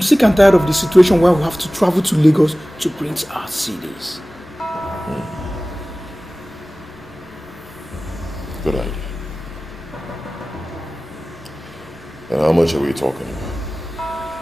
I'm sick and tired of the situation where we have to travel to Lagos to print our CDs. Good idea. And how much are we talking about?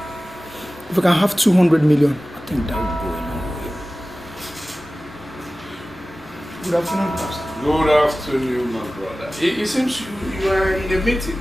If we can have 200 million, I think that would go a long way. Good afternoon, Pastor. Good afternoon, my brother. It seems you are in a meeting.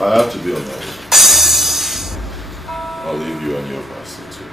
I have to be on my way. I'll leave you and your pastor to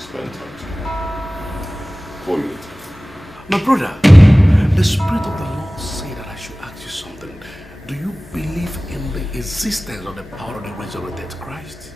spend time together. Call you later. My brother, the Spirit of the Lord said that I should ask you something. Do you believe in the existence of the power of the resurrected Christ?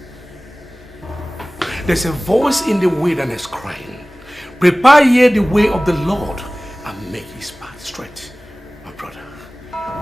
There's a voice in the wilderness crying, prepare ye the way of the Lord and make his path straight. My brother,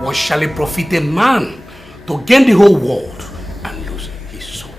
what shall it profit a man to gain the whole world and lose his soul?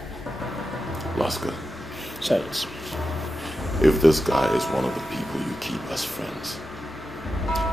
Laska, Silence. if this guy is one of the people you keep as friends,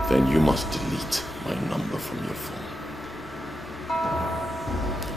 then you must delete my number from your phone.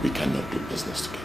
We cannot do business together.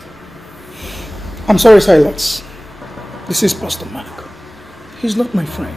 I'm sorry, Silas. This is Pastor Mark. He's not my friend.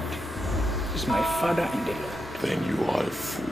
He's my father in the Lord. Then you are a fool.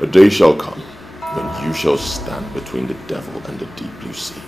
A day shall come when you shall stand between the devil and the deep blue sea.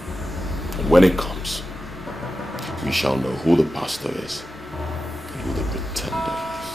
And when it comes, we shall know who the pastor is and who the pretender is.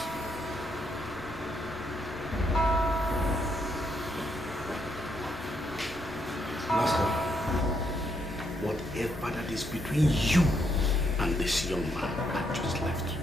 Master, whatever that is between you and this young man that just left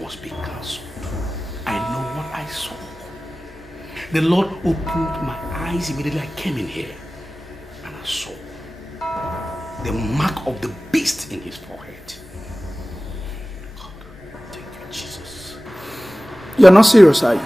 must be cancelled. I know what I saw. The Lord opened my eyes immediately I came in here, and I saw the mark of the beast in his forehead. God, thank you, Jesus. You're not serious, are you?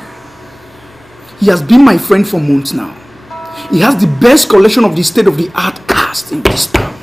He has been my friend for months now. He has the best collection of the state-of-the-art cast in this town.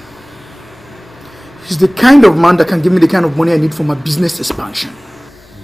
He's the kind of man that can give me the kind of money I need for my business expansion.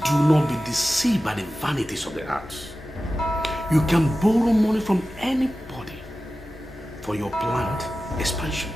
Do not be deceived by the vanities of the earth. You can borrow money from anybody for your planned expansion.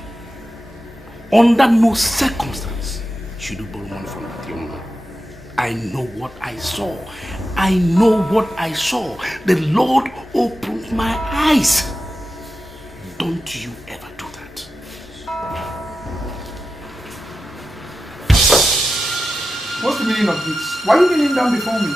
Under no circumstance should you borrow money from that young man. I know what I saw. I know what I saw. The Lord opened my eyes. Don't you ever do that. What's the meaning of this? Why are you kneeling down before me?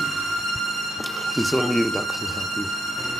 It's only you that can help me.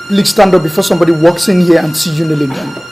Please stand up before somebody walks in here and see you kneeling down.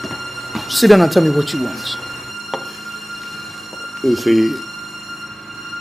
Sit down and tell me what you want. You see,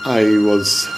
I was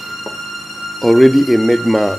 already a made man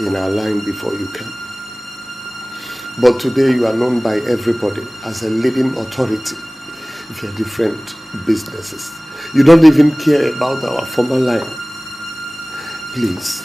in our line before you came. But today you are known by everybody as a leading authority in your different businesses. You don't even care about our former line. Please,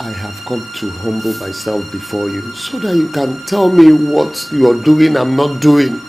I have come to humble myself before you so that you can tell me what you are doing, I'm not doing,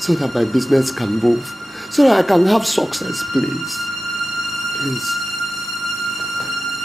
so that my business can move, so that I can have success, please. Please.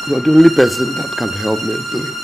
You are the only person that can help me, please.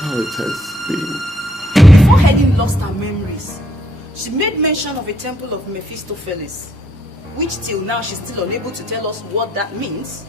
How it has been. Before Helen lost her memories, she made mention of a temple of Mephistopheles, which till now she's still unable to tell us what that means.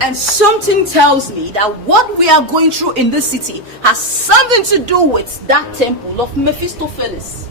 And something tells me that what we are going through in this city has something to do with that temple of Mephistopheles.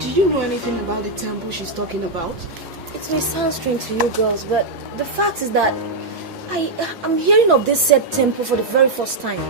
Do you know anything about the temple she's talking about? It may sound strange to you girls, but the fact is that I'm hearing of this said temple for the very first time.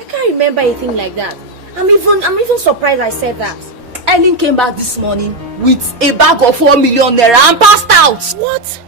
I can't remember anything like that. I'm even surprised I said that. Ellen came back this morning with a bag of 4 million naira and passed out. What?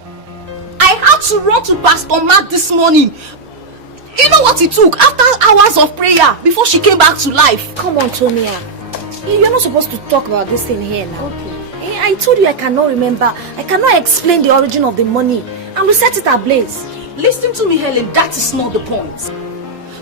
I had to run to Pastor Mark this morning. You know what it took? After hours of prayer before she came back to life. Come on, Tonia. You're not supposed to talk about this thing here now. Okay. I told you I cannot remember. I cannot explain the origin of the money. And we set it ablaze. Listen to me, Helen. That is not the point.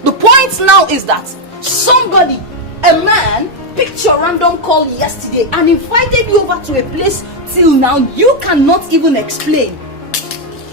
The point now is that somebody, a man, picked your random call yesterday and invited you over to a place till now you cannot even explain.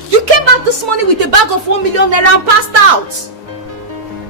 You came back this morning with a bag of 1 million naira and passed out.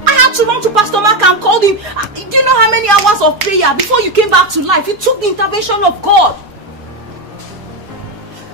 I had to run to Pastor Mark and called him. Do you know how many hours of prayer before you came back to life? You took the intervention of God.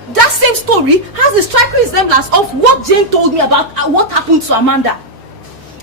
That same story has the striking resemblance of what Jane told me about what happened to Amanda.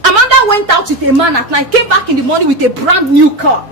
Amanda went out with a man at night, came back in the morning with a brand new car.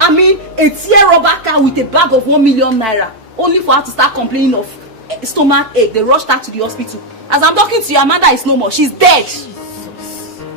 I mean, a tear rubber car with a bag of 1 million naira. Only for her to start complaining of stomach ache. They rushed her to the hospital. As I'm talking to you, Amanda is no more. She's dead.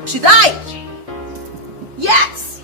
She died. Yes.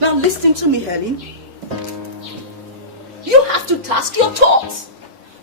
Now listen to me, Helen. You have to task your thoughts.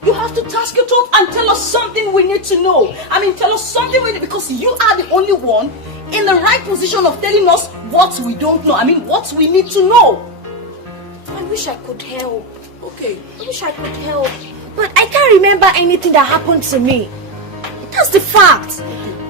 You have to task your thoughts and tell us something we need to know. I mean, tell us something we need, because you are the only one in the right position of telling us what we don't know. I mean, what we need to know. I wish I could help. Okay. I wish I could help. But I can't remember anything that happened to me. That's the fact.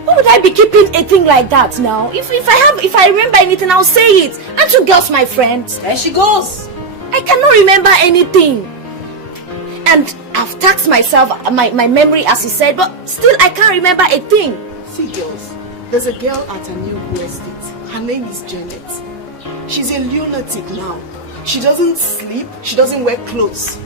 Why would I be keeping a thing like that now? If I remember anything, I'll say it. Aren't you girls my friends? There she goes. I cannot remember anything. And I've taxed myself, my memory as he said, but still I can't remember a thing. See girls, there's a girl at a new estate. Her name is Janet. She's a lunatic now. She doesn't sleep, she doesn't wear clothes.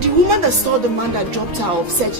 The woman that saw the man that dropped her off said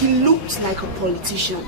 he looked like a politician.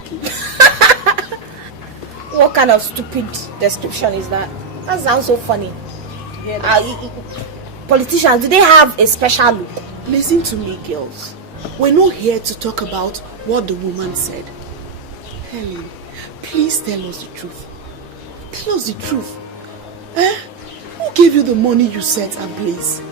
What kind of stupid description is that? That sounds so funny. Politicians, do they have a special look? Listen to me, girls. We're not here to talk about what the woman said. Helen, please tell us the truth. Tell us the truth. Who gave you the money you set ablaze?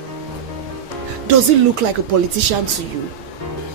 Does it look like a politician to you?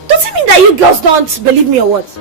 Does it mean that you girls don't believe me or what?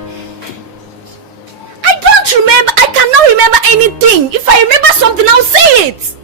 I don't remember. I cannot remember anything. If I remember something, I'll say it.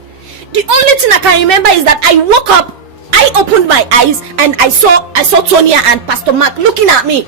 The only thing I can remember is that I woke up, I opened my eyes, and I saw Tonya and Pastor Mark looking at me.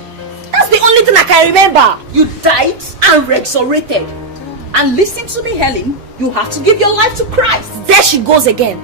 That's the only thing I can remember. You died and resurrected. And listen to me, Helen. You have to give your life to Christ. There she goes again.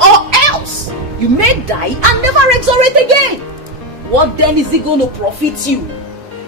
Or else you may die and never resurrect again. What then is it going to profit you?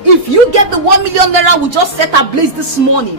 If you get the 1 million naira we just set ablaze this morning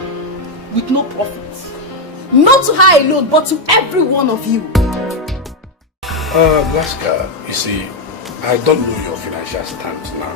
with no profit. Not to her alone, but to every one of you. Blaska, you see, I don't know your financial stance now.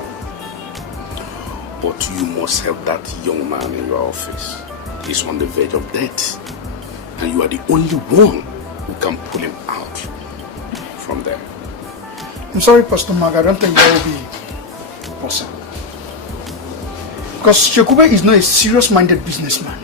But you must help that young man in your office. He's on the verge of death. And you are the only one who can pull him out from there. I'm sorry, Pastor Mark, I don't think that will be possible. Because Shekube is not a serious-minded businessman.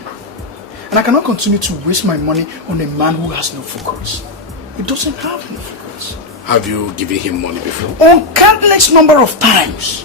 And I cannot continue to waste my money on a man who has no focus. He doesn't have any focus. Have you given him money before? On countless number of times.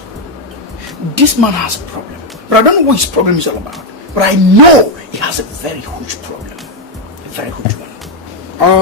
This man has a problem. But I don't know what his problem is all about. But I know he has a very huge problem. A very huge one.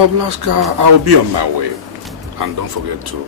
Blaska, I'll be on my way. And don't forget to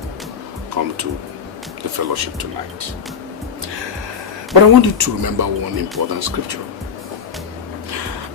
come to the fellowship tonight. But I want you to remember one important scripture.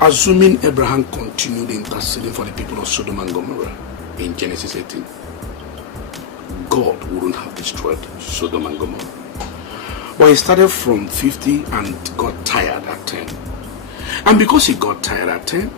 Assuming Abraham continued interceding for the people of Sodom and Gomorrah in Genesis 18, God wouldn't have destroyed Sodom and Gomorrah. But he started from 50 and got tired at 10. And because he got tired at 10,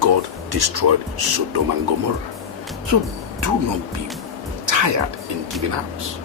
God destroyed Sodom and Gomorrah. So do not be tired in giving out.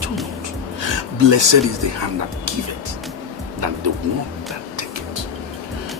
Do not. Blessed is the hand that giveth, than the one that taketh.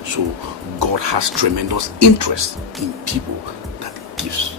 So God has tremendous interest in people that gives,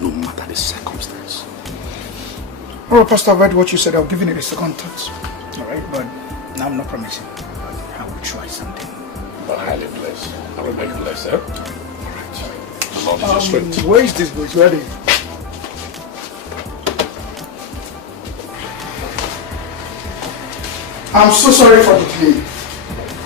no matter the circumstance. All right, Pastor, I've heard what you said. I'll give you a second thought. All right, but now I'm not promising. I will try something. But highly blessed. I will make you blessed, eh? All right. The Lord is your strength. Where is this boy? Where are they? I'm so sorry for the delay.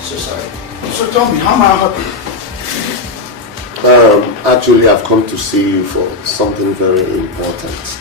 So sorry. So tell me, how am I happy? Actually, I've come to see you for something very important.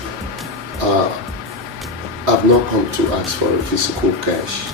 I've not come to ask for a physical cash.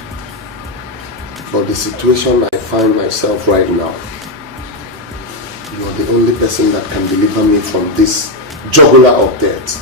For the situation I find myself right now, you are the only person that can deliver me from this jugular of death.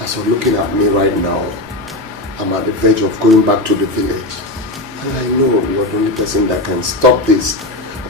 As you're looking at me right now, I'm at the verge of going back to the village. And I know you are the only person that can stop this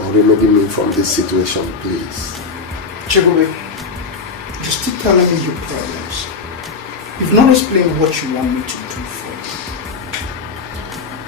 or remedy me from this situation, please. Chigube, you still telling me your problems. You've not explained what you want me to do for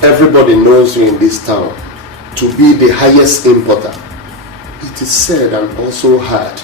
you. Everybody knows you in this town to be the highest importer. It is said and also heard,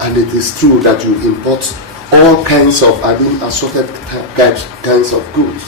and it is true that you import all kinds of assorted kinds of goods.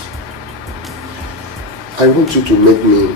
I want you to make me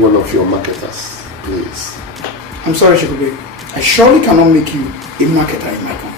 one of your marketers, please. I'm sorry, Chigube. I surely cannot make you a marketer in my company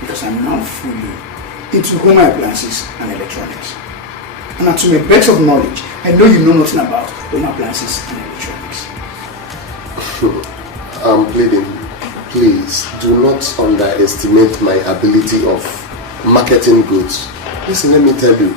because I'm now fully into home appliances and electronics. And to my best of knowledge, I know you know nothing about home appliances and electronics. I'm pleading, please do not underestimate my ability of marketing goods. Listen, let me tell you,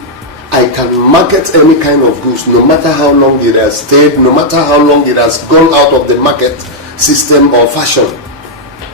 I can market any kind of goods, no matter how long it has stayed, no matter how long it has gone out of the market system or fashion.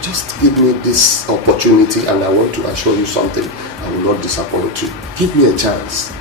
Just give me this opportunity and I want to assure you something. I will not disappoint you. Give me a chance.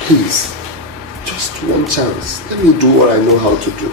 Please. Just one chance. Let me do what I know how to do.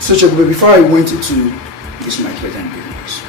So Chigube, before I went into this my present business,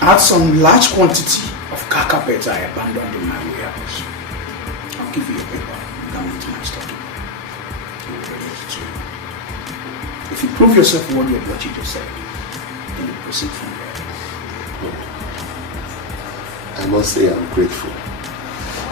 I had some large quantity of car carpets I abandoned in my warehouse. I'll give you a paper down into my stock. If you prove yourself worthy of what you just said, then you proceed from there. I must say I'm grateful.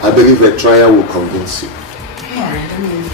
I believe a trial will convince you. Alright, I mean...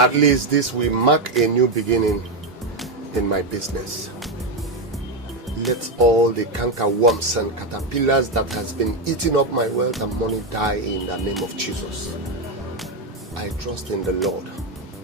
At least this will mark a new beginning in my business. Let all the cankerworms and caterpillars that has been eating up my wealth and money die in the name of Jesus. I trust in the Lord,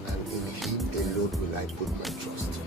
and in Him alone will I put my trust.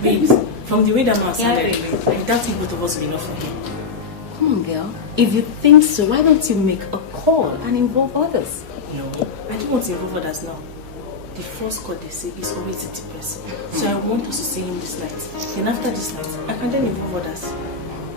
Babes, from the way that man sounded, I doubt if both of us will be enough for him. Come on, girl. If you think so, why don't you make a call and involve others? No, I don't want to involve others now. The first call they say is always a person. So I want us to see him this night. Then after this night, I can then involve others.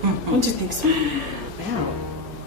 Don't you think so? Well,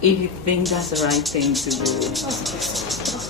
if you think that's the right thing to do.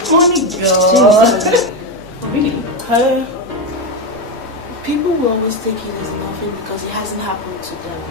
Funny girl. Really? People will always take it as nothing because it hasn't happened to them.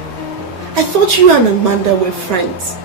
I thought you and Amanda were friends.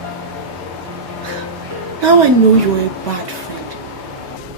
Now I know you're a bad friend.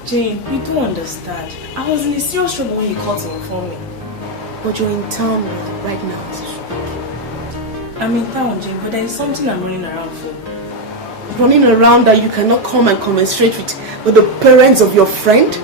Jane, you don't understand. I was in a serious trouble when you called to inform me. But you're in town right now. I'm in town, Jane, but there is something I'm running around for. Running around that you cannot come and commensurate with the parents of your friend?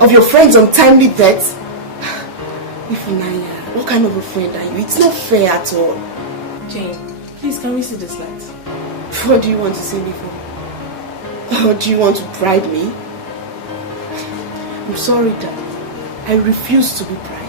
Of your friend's untimely death? Ifunanya, what kind of a friend are you? It's not fair at all. Jane, please, can we see this light? What do you want to see me for? Or do you want to bribe me? I'm sorry, Dad. I refuse to be bribed.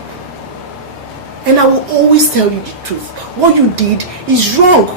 And I will always tell you the truth. What you did is wrong.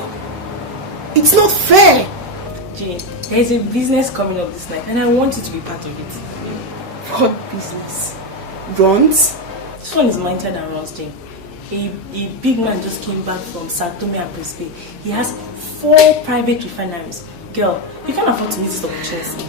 It's not fair. Jane, there is a business coming up this night and I want you to be part of it. What business? Runs? This one is mightier than runs, Jane. A big man just came back from Sao Tome and Principe. He has 4 private refineries. Girl, you can't afford to miss this opportunity.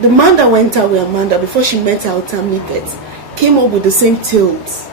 The man that went out with Amanda before she met her intermediate came up with the same tales.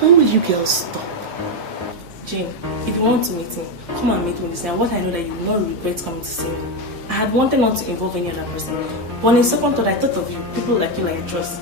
When will you girls stop? Jane, if you want to meet me, come and meet me this night. What I know that you will not regret coming to see me. I had wanted not to involve any other person. But in second thought, I thought of you. People like you, like I trust.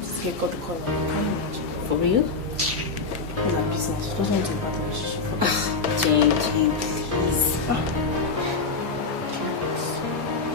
This girl got the call. Can you imagine? For real? It's a business. She doesn't want to be part of the relationship. Jane, please.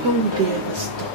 When will they ever stop?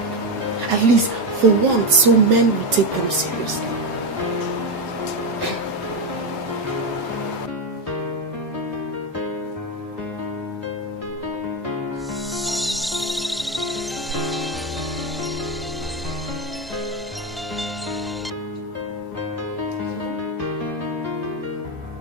At least for once, so men will take them seriously.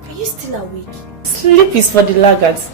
Are you still awake? Sleep is for the laggards.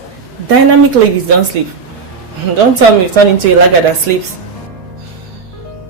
Dynamic ladies don't sleep. Don't tell me you've turned into a laggard that sleeps.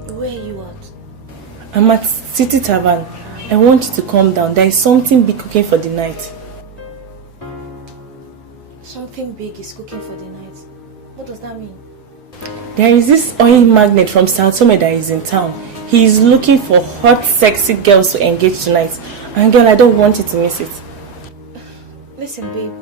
Where are you at? I'm at City Tavern. I want you to calm down. There is something big cooking for the night. Something big is cooking for the night. What does that mean? There is this oil magnate from Sao Tome that is in town. He is looking for hot, sexy girls to engage tonight. And girl, I don't want you to miss it. Listen, babe.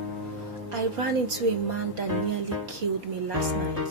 I ran into a man that nearly killed me last night.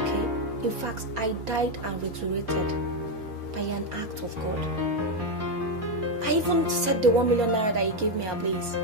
Okay? In fact, I died and resurrected by an act of God. I even set the 1 million naira that he gave me ablaze.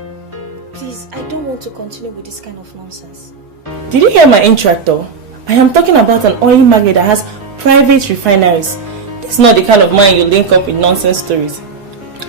Please, I don't want to continue with this kind of nonsense. Did you hear my intro though? I am talking about an oil magnate that has private refineries. This is not the kind of man you link up with nonsense stories.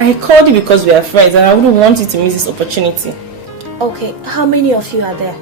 I called you because we are friends and I wouldn't want you to miss this opportunity. Okay, how many of you are there?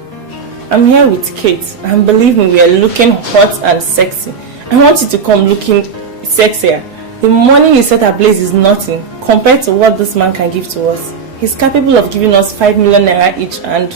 I'm here with Kate, and believe me, we are looking hot and sexy. I want you to come looking sexier. The money you set ablaze is nothing compared to what this man can give to us. He's capable of giving us 5 million naira each, and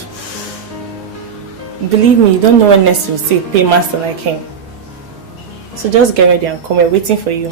believe me, you don't know when next you'll see pay master like him. So just get ready and come, we're waiting for you.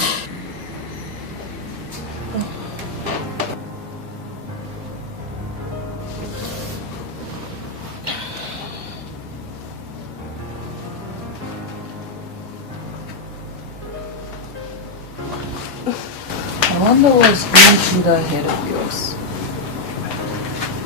I wonder what's going through that head of yours.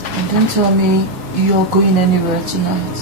And don't tell me you're going anywhere tonight.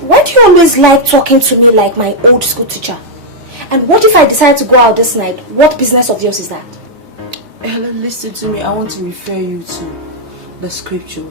Why do you always like talking to me like my old school teacher? And what if I decide to go out this night? What business of yours is that? Helen, listen to me. I want to refer you to the scripture,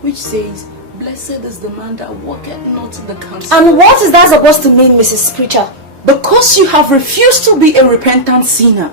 which says, "Blessed is the man that walketh not in the counsel." And what is that supposed to mean, Mrs. Preacher? Because you have refused to be a repentant sinner.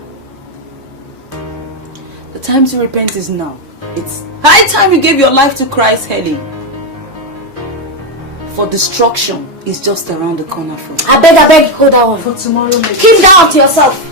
The time to repent is now. It's high time you gave your life to Christ, Helen. For destruction is just around the corner from you. I beg, hold that one. For tomorrow, maybe. Keep that to yourself.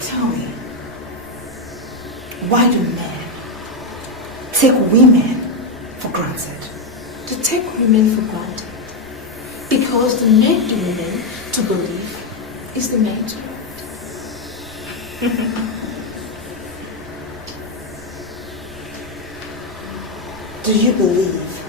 Tell me, why do men take women for granted? To take women for granted. Because the make the women to believe is the man to hurt. Do you believe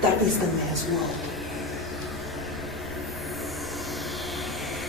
that is the man's world?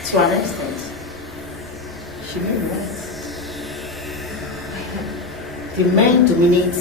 To an extent, she may be right. The men dominate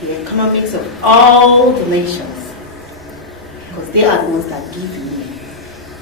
the economies of all the nations because they are the ones that give women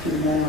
the more.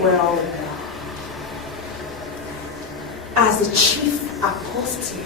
well now. As the chief apostle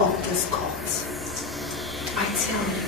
of this court, I tell you,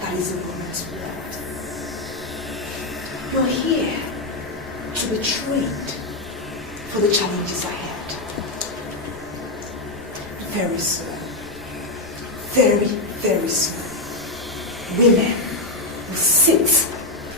that is a woman's word. You're here to be trained for the challenges ahead. Very soon, very, very soon, women will sit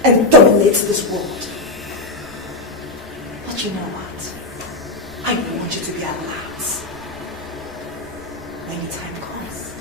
and dominate this world. But you know what? I want you to be alert when the time comes.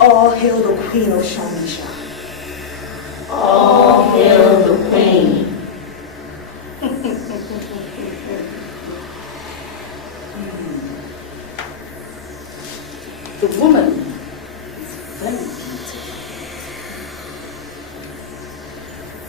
All hail the Queen of Shamisha. All hail the Queen. The woman is very beautiful.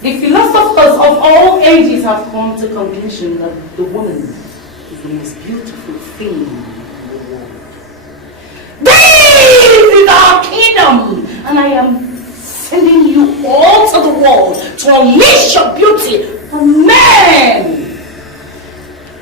The philosophers of all ages have come to the conclusion that the woman is the most beautiful thing in the world. This is our kingdom, and I am sending you all to the world to unleash your beauty for men.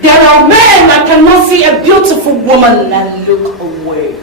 There are men that cannot see a beautiful woman and look away.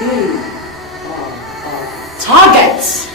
They are targets.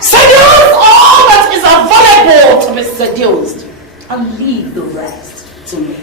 Seduce all that is available to be seduced, and leave the rest to me.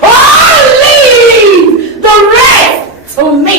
Oh, leave the rest to me.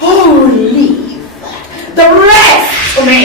Oh, leave the rest to me.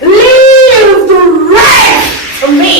Leave the rest to me.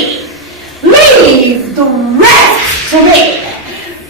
Leave the rest to me.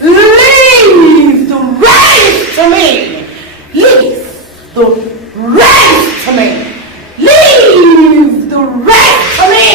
Leave the rest to me. Leave the rest to me. Leave the rest to me.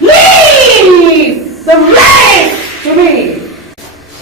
Leave the rest to me.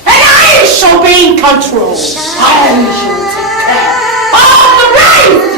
And I shall be in control. I shall take care of the rest.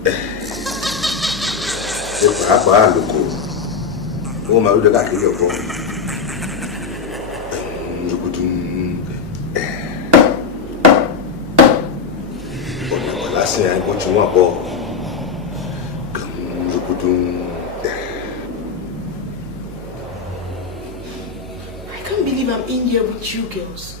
I can't believe I'm in here with you girls.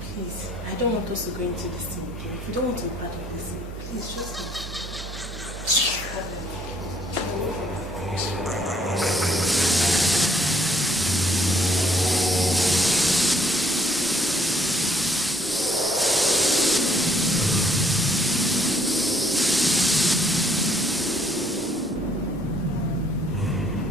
Please, I don't want us to go into this thing again. If you don't want to be part of this thing, please just leave.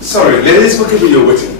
Sorry, ladies, for keeping you waiting.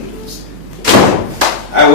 I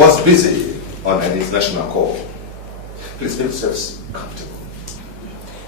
was busy on an international call. Please make yourselves comfortable.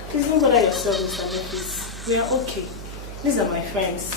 Please don't bother yourself, Mr. Memphis. We are okay. These are my friends.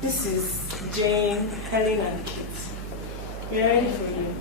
This is Jane, Helen, and Kate. We are ready for you.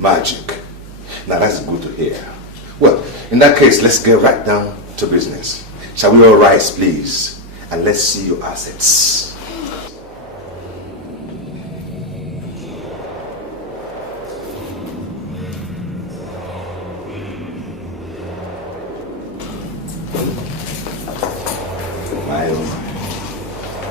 Magic. Now that's good to hear. Well, in that case, let's get right down to business. Shall we all rise, please? And let's see your assets.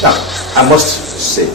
Now, I must say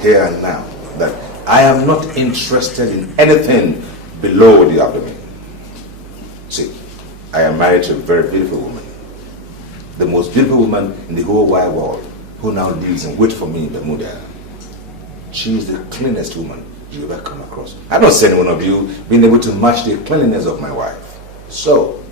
here and now that I am not interested in anything below the abdomen. See, I am married to a very beautiful woman. The most beautiful woman in the whole wide world, who now lives and waits for me in Bermuda. She is the cleanest woman you ever come across. I don't see any one of you being able to match the cleanliness of my wife. So,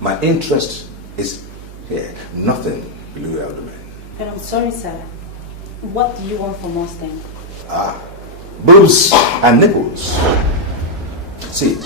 my interest is here, nothing below your domain. But I'm sorry, sir. What do you want from us then? Boobs and nipples. See,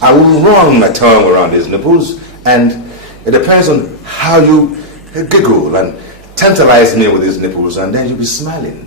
I will run my tongue around these nipples, and it depends on how you giggle and tantalize me with these nipples, and then you'll be smiling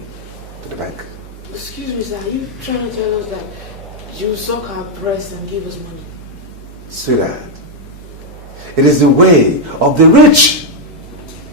to the bank. Excuse me, sir. Are you trying to tell us that you suck our breasts and give us money? Sweetheart, it is the way of the rich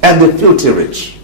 and the filthy rich.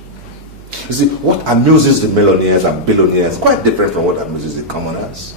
You see, what amuses the millionaires and billionaires is quite different from what amuses the commoners.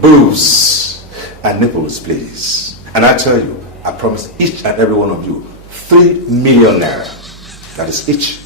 Boobs and nipples, please. And I tell you, I promise each and every one of you 3 million naira. That is each.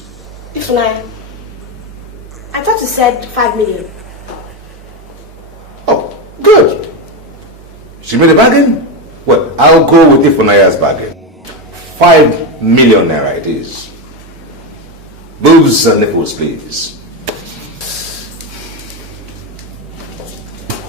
If I thought you said 5 million. Oh, good. She made a bargain? Well, I'll go with Ifunaya's bargain. 5 million naira it is. Boobs and nipples, please.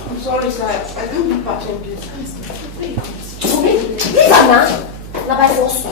I'm sorry, sir. I can't be patient, please. Leave her now. Now by force.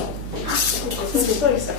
Sorry, sir.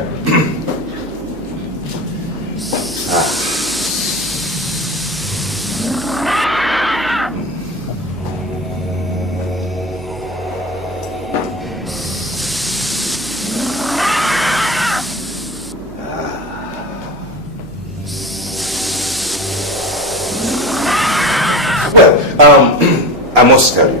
I must tell you,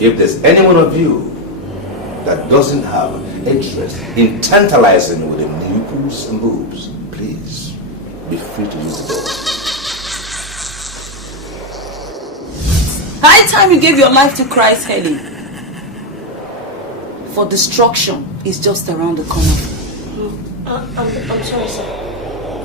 if there's any one of you that doesn't have interest in tantalizing with the nipples and boobs, please be free to use the door. High time you gave your life to Christ, Helen. For destruction is just around the corner. I'm sorry, sir.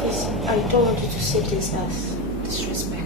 Please, I don't want you to see this as disrespect.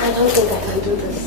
I don't think I can do this.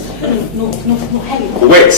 No, Helen. Wait!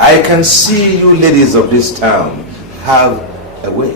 I can see you ladies of this town have a way.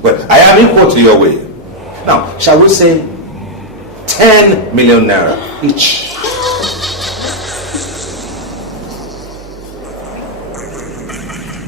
Well, I am equal to your way. Now, shall we say 10 million naira each?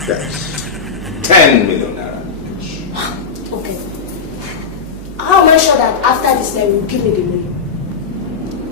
Yes. 10 million naira each. Okay. How am I sure that after this time you will give me the money?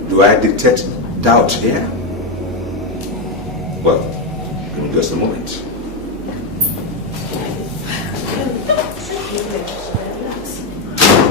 Do I detect doubt here? Well, in just a moment.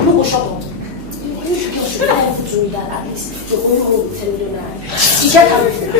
No, shut up. You should be able to me that at least you're going home with 10 million naira. You get everything.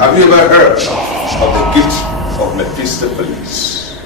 Have you ever heard of the gift of Mephistopheles?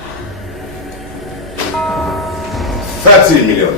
30 million,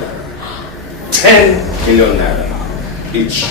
10 million naira each.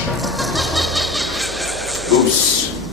Boobs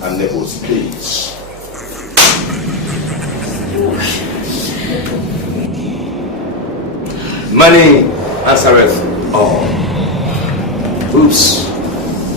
and nipples, please. Money answereth all. Boobs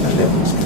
and nipples, please.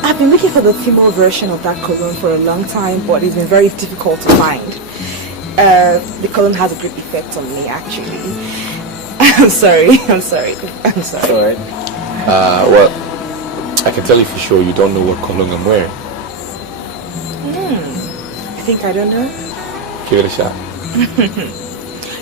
I've been looking for the female version of that cologne for a long time, but it's been very difficult to find. The cologne has a great effect on me, actually. I'm sorry. Alright. Well, I can tell you for sure you don't know what cologne I'm wearing. I think I don't know. Give it a shot.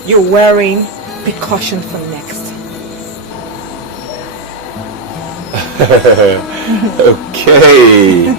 You're wearing percussion for next. Okay.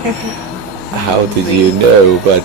How did you know? But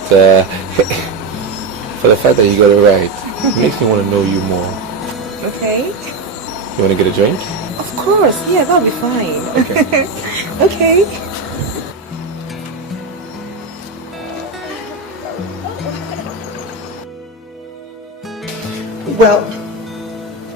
for the fact that you got it right, it makes me want to know you more. Okay. You want to get a drink? Of course. Yeah, that'll be fine. Okay. Okay. Well,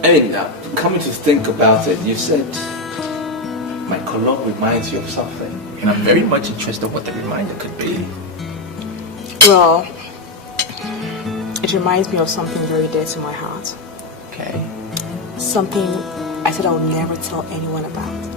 I mean, coming to think about it, you said my cologne reminds you of something, and I'm very much interested in what the reminder could be. Well, it reminds me of something very dear to my heart. Okay. Something I said I would never tell anyone about.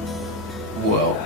Well,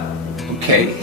okay.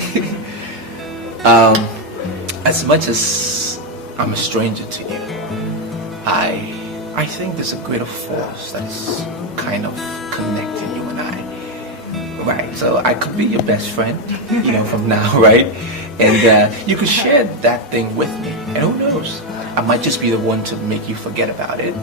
As much as I'm a stranger to you, I think there's a greater force that's kind of connecting you and I. Right, so I could be your best friend, from now, right? And you could share that thing with me. And who knows? I might just be the one to make you forget about it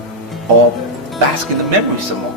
or bask in the memory some more.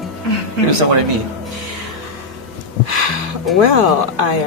You understand what I mean? Well, I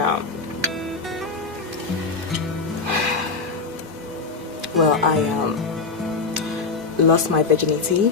lost my virginity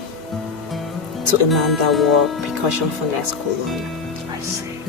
to a man that wore percussion finesse cologne. I see.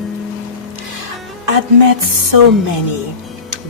I'd met so many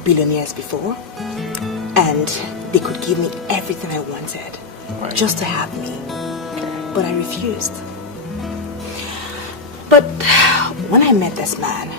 billionaires before, and they could give me everything I wanted, just to have me. But I refused. But when I met this man,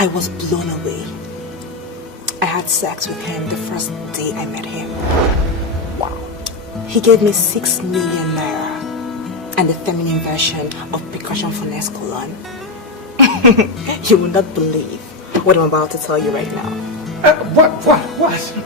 I was blown away. I had sex with him the first day I met him. Wow. He gave me 6 million naira and the feminine version of percussion for next colon. You will not believe what I'm about to tell you right now. What?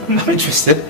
I'm interested.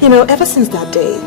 You know, ever since that day,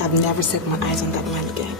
I've never set my eyes on that man again.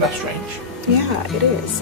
That's strange. Yeah, it is.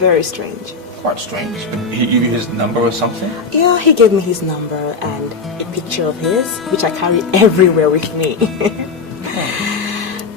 Very strange. Quite strange. But he gave you his number or something? Yeah, he gave me his number and a picture of his, which I carry everywhere with me.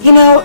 You know,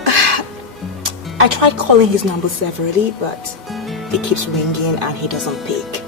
I tried calling his number severally, but it keeps ringing and he doesn't pick.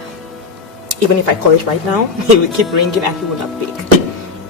Even if I call it right now, he will keep ringing and he will not pick.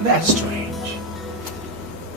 That's strange.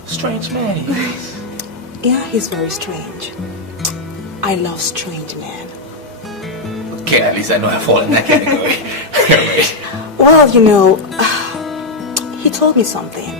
Strange man he is. Yeah, he's very strange. I love strange men. Okay, at least I know I fall in that category. Right. Well, you know, he told me something.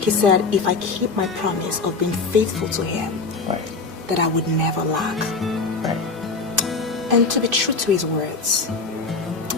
He said if I keep my promise of being faithful to him, Right. that I would never lack. Right. And to be true to his words,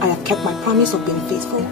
I have kept my promise of being faithful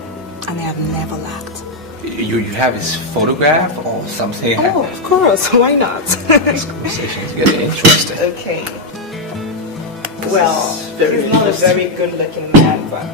and I have never lacked. You have his photograph or something? Oh, of course. Why not? This conversation is getting interesting. Okay. Well, he's not a very good-looking man, but...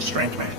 Strange man.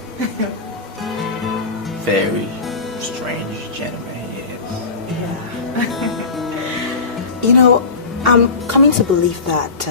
Very strange gentleman he is. Yeah. You know, I'm coming to believe that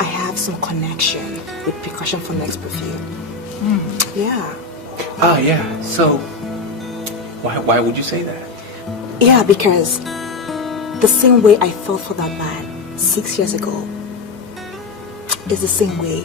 I have some connection with percussion for next perfume. Yeah. Oh, yeah. So, why would you say that? Yeah, because the same way I felt for that man 6 years ago is the same way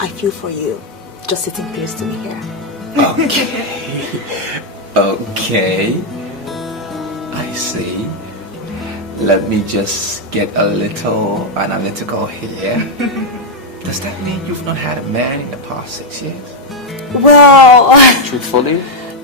I feel for you just sitting close to me here. Okay. Okay. I see. Let me just get a little analytical here. Does that mean you've not had a man in the past 6 years? Well... Truthfully?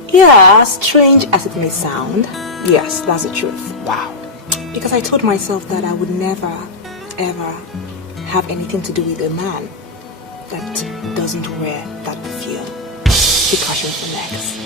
Yeah, strange as it may sound, yes, that's the truth. Wow. Because I told myself that I would never, ever have anything to do with a man that doesn't wear that perfume. Percussion for next.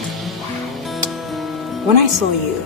When I saw you,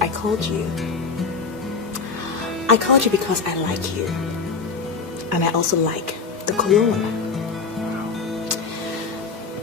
I called you. I called you because I like you. And I also like the cologne.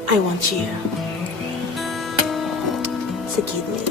I want you to give me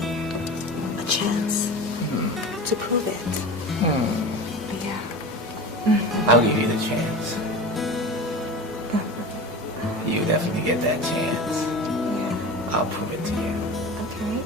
a chance to prove it. Yeah. I'll give you the chance. You definitely get that chance. Yeah. I'll prove it to you. Okay.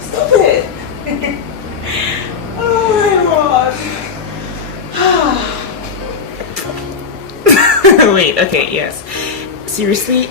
Stop it. Oh my God. Wait, okay, yes. Seriously,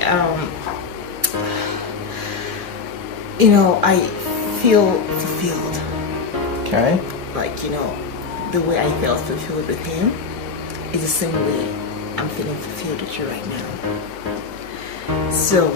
you know, I feel fulfilled. Okay. Like, you know, the way I felt fulfilled with him is the same way I'm feeling fulfilled with you right now. So,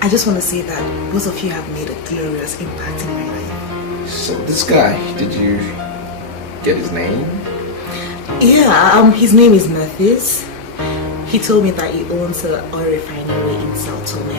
I just want to say that both of you have made a glorious impact in my life. So this guy, did you get his name? Yeah, his name is Memphis. He told me that he owns an oil refinery in South Tome.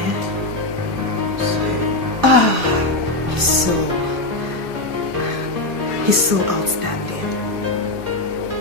He's so outstanding.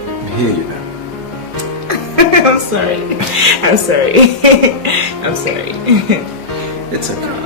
I hear you now. I'm sorry. I'm sorry. I'm sorry. It's okay.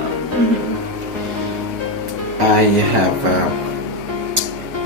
I have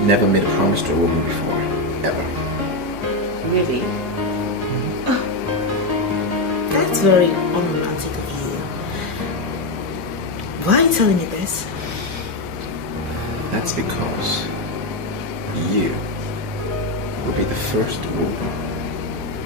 never made a promise to a woman before, ever. Really? Oh, that's very unromantic of you. Why are you telling me this? That's because you will be the first woman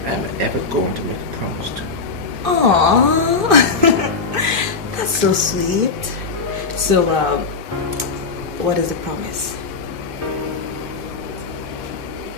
I'm ever going to make a promise to. Aww, that's so sweet. So, what is the promise?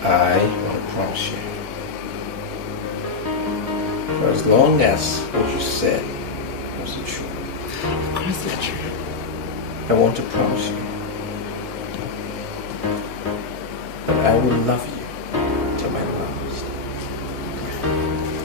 I want to promise you As long as what you said was the truth. Of course it's true. I want to promise you that I will love you till my last.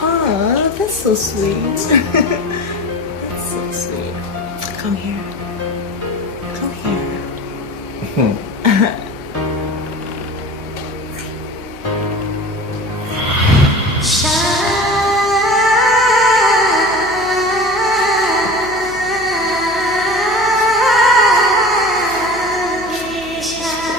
Oh, that's so sweet. That's so sweet. Come here. Come here.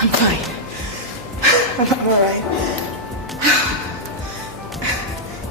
I'm fine. I'm alright.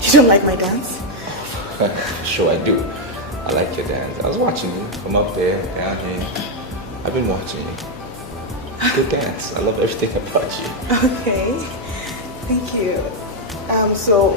You don't like my dance? Sure I do. I like your dance. I was watching you from up there, down here. I've been watching you. Good dance. I love everything about you. Okay. Thank you. So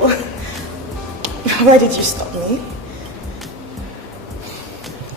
why did you stop me?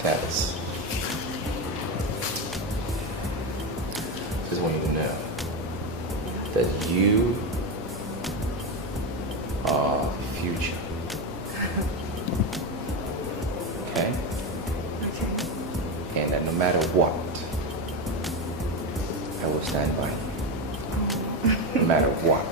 Gladys. Just want you to know that you are the future. Okay? And that no matter what, I will stand by you. No matter what.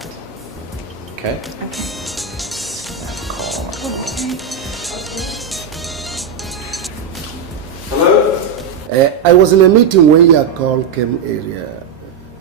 Okay? Okay. Call. Okay. Hello? I was in a meeting when your call came earlier.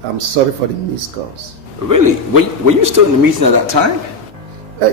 I'm sorry for the missed calls. Really? Were you still in the meeting at that time?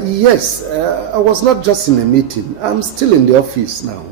Yes, I was not just in a meeting. I'm still in the office now.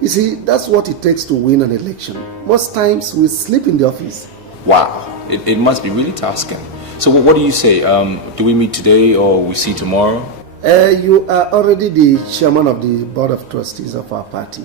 You see, that's what it takes to win an election. Most times we sleep in the office. Wow, it must be really tasking. So what do you say? Do we meet today or we see tomorrow? You are already the chairman of the board of trustees of our party.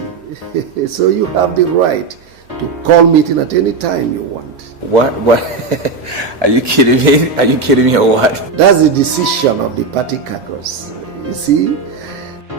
So you have the right to call meeting at any time you want. What? Are you kidding me? Are you kidding me or what? That's the decision of the party caucus. You see,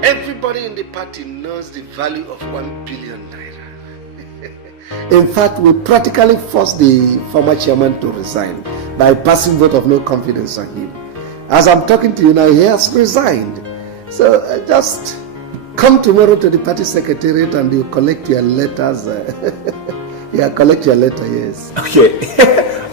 everybody in the party knows the value of 1 billion naira. In fact, we practically forced the former chairman to resign by passing vote of no confidence on him. As I'm talking to you now, he has resigned. So just come tomorrow to the party secretariat and you collect your letters. Yeah, collect your letter, yes. Okay.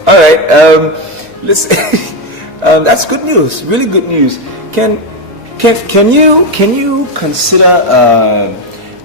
All right. Listen, that's good news. Really good news. Can you consider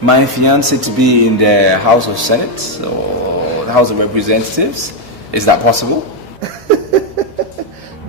my fiance to be in the House of Senate or the House of Representatives? Is that possible?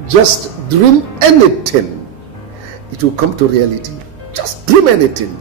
Just dream anything. It will come to reality. Just dream anything.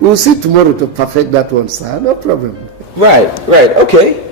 We'll see tomorrow to perfect that one, sir. No problem. Right. Okay.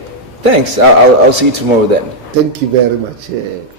Thanks. I'll see you tomorrow then. Thank you very much.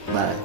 Bye.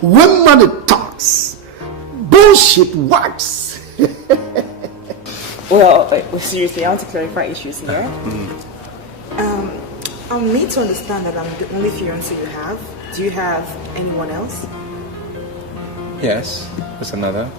When money talks, bullshit works. Well, seriously, I want to clarify issues here. I'm made to understand that I'm the only fiancé you have. Do you have anyone else? Yes. There's another.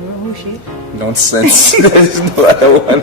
Well, who's she? Nonsense. There's no other one.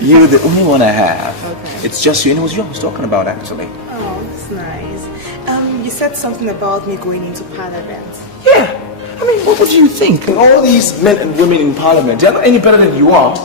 You're the only one I have. Okay. It's just you, and it was you I was talking about actually. Oh, that's nice. You said something about me going into parliament. Yeah. I mean, what do you think? All these men and women in parliament, they're not any better than you are.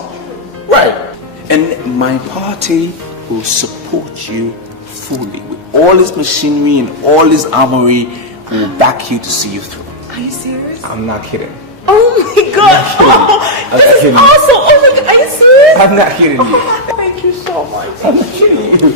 Right. And my party will support you fully. With all this machinery and all this armory, we will back you to see you through. Are you serious? I'm not kidding. Oh my god! This is awesome! Oh my god, are you serious? I'm not kidding you. Thank you so much. I'm not kidding you.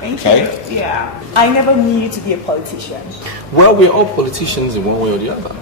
Thank Okay. you. Yeah. I never knew you to be a politician. Well, we're all politicians in one way or the other.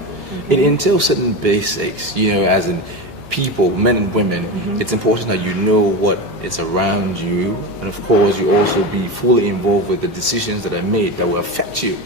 It entails certain basics, as in people, men and women. It's important that you know what is around you, and of course you also be fully involved with the decisions that are made that will affect you.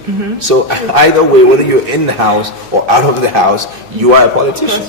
So either way, whether you're in the house or out of the house, you are a politician.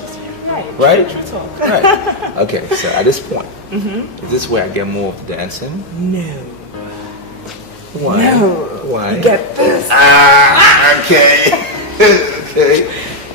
Right? Right. Okay, so at this point, is this where I get more of the dancing? No. Why? No. Why? Get this. Okay. Okay.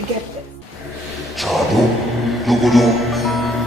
Get this. Chado, dogodo,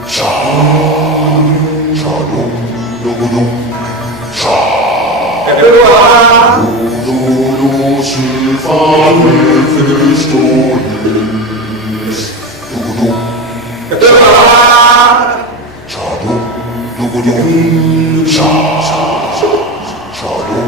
chado, chado, dogodo, chado, dogodo, silfane festones, dogodo, chado, dogodo, chado, chado,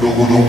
dogodo,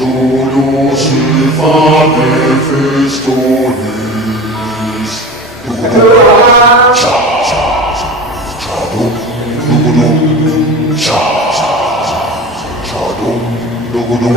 Dodo silfane festones, dogodo, chado, dogodo, chado, dogodo,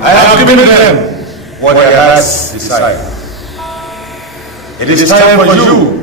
I have given them what their hearts desire. It is time for you,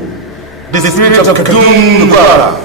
the spirit of Kadum Gwara,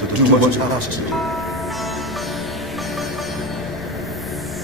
to do what you have to do.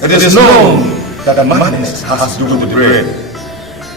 It is known that the madness has to do with the brain,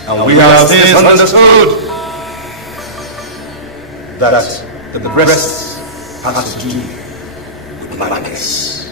and we have since understood that the breast has to do with madness.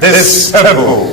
This temple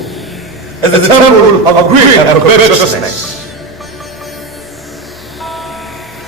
is the temple of greed and covetousness.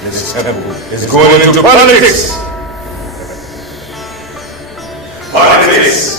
This temple is going into politics. Politics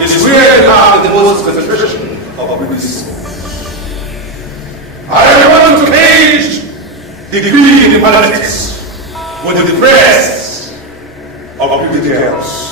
is where you have the most concentration of resources. I want to cage the greed in politics with the breasts of beauty girls.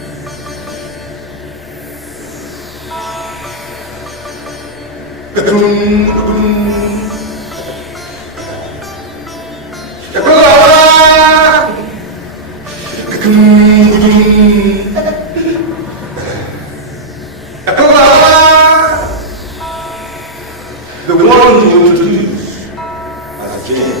The one you introduce as a Jane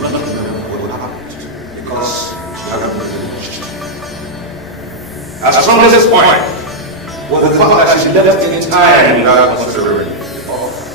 will not remember what happened because you haven't been reached. As from this point was the fact that she left entirely without considering the offer.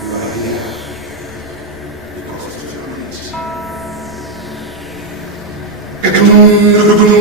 You are here because of your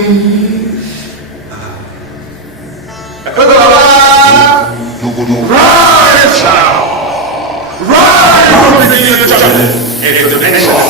Rise now! Rise from the jungle into the next one!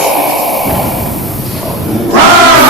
Rise!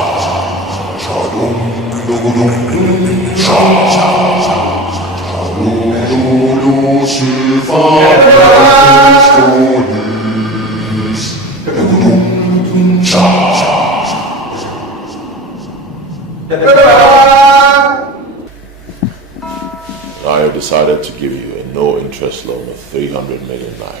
I have decided to give you a no-interest loan of 300 million naira.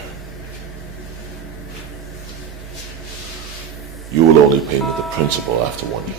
You will only pay me the principal after 1 year.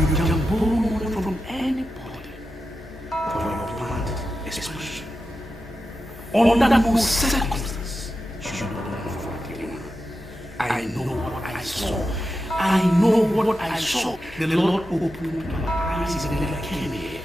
You can borrow money from anybody for your planned expansion. Under no circumstances should you not confront anyone. I know what I saw. I know what I saw. The Lord opened my eyes and then I came here.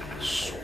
And I saw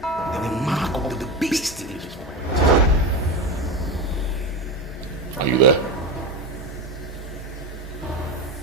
the mark of the beast in his pocket. Are you there?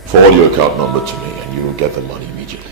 Forward your account number to me and you will get the money immediately.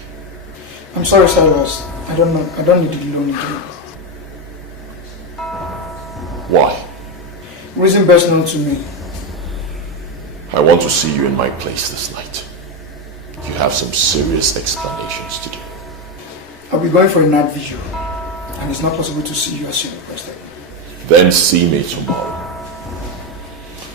I'm sorry, Cyrus. I don't need the loan again. Why? Reason best known to me. I want to see you in my place this night. You have some serious explanations to do. I'll be going for a night vigil, and it's not possible to see you as you requested. Then see me tomorrow.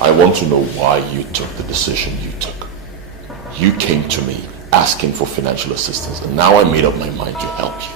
I want to know why you took the decision you took. You came to me asking for financial assistance, and now I made up my mind to help you.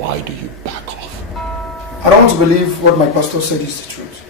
Why do you back off? I don't want to believe what my pastor said is the truth.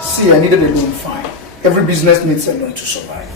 See, I needed a loan, fine. Every business needs a loan to survive.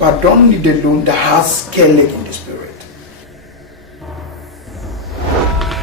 But I don't need a loan that has scale leg in the spirit.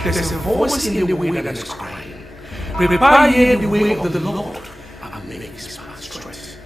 There's a voice in the way that is crying. Prepare ye the way of the Lord and make his path straight.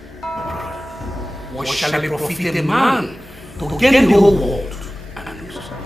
What shall it profit a man to gain the whole world and lose his soul?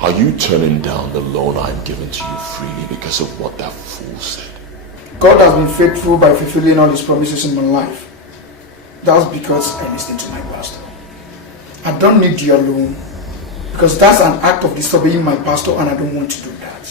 Are you turning down the loan I'm giving to you freely because of what that fool said? God has been faithful by fulfilling all his promises in my life. That's because I listened to my pastor. I don't need your loan because that's an act of disobeying my pastor and I don't want to do that.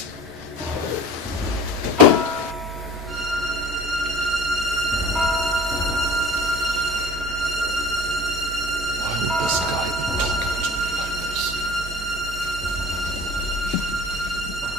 Why would this guy be talking to me like this?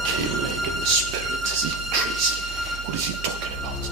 K-leg in the spirit, is he crazy? What is he talking about?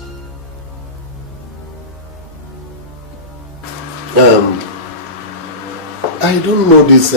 I don't know this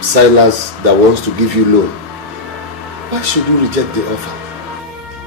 Silas that wants to give you loan. Why should you reject the offer?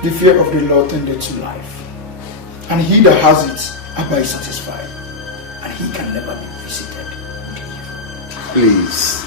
The fear of the Lord tended to life, and he that has it abide satisfied, and he can never be visited with evil. Please,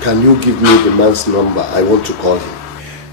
can you give me the man's number? I want to call him.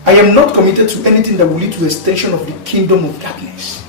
I am not committed to anything that will lead to extension of the kingdom of darkness.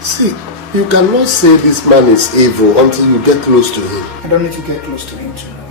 See, you cannot say this man is evil until you get close to him. I don't need to get close to him to know him.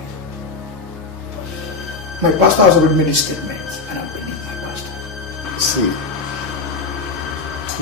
My pastor has already made a statement, and I believe my pastor. See,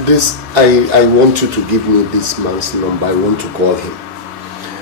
this I want you to give me this man's number. I want to call him.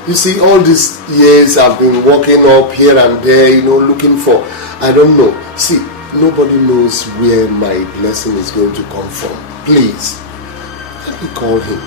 You see, all these years I've been walking up here and there, looking for, I don't know. See, nobody knows where my blessing is going to come from. Please, let me call him.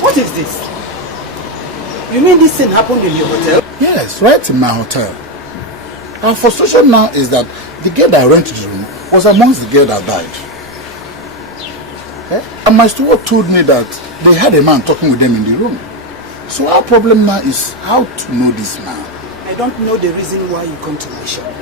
What is this? You mean this thing happened in your hotel? Yes, right in my hotel. Our frustration now is that the girl that rented the room was amongst the girl that died. And my steward told me that they had a man talking with them in the room. So our problem now is how to know this man. I don't know the reason why you come to my shop.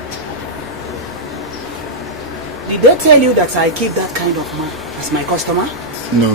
Did they tell you that I keep that kind of man as my customer? No.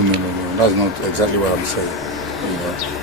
That's not exactly what I'm saying.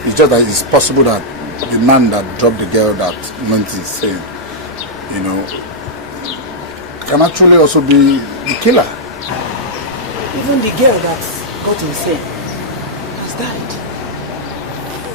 It's just that it's possible that the man that dropped the girl that went insane, can actually also be the killer. Even the girl that got insane has died.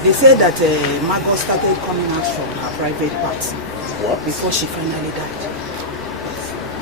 They said that Margot started coming out from her private parts before she finally died.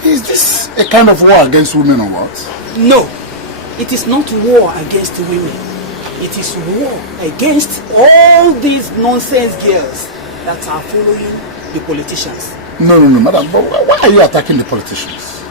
Is this a kind of war against women or what? No, it is not war against women. It is war against all these nonsense girls that are following the politicians. No, madam, but why are you attacking the politicians?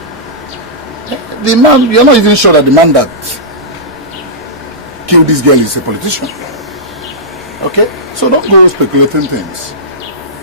The man, you're not even sure that the man that killed this girl is a politician. Okay? So don't go speculating things.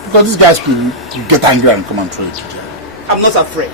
Because these guys could get angry and come and throw it to jail. I'm not afraid.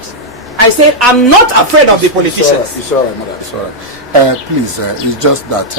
I said I'm not afraid of the politicians. It's alright, madam. It's alright. Please, it's just that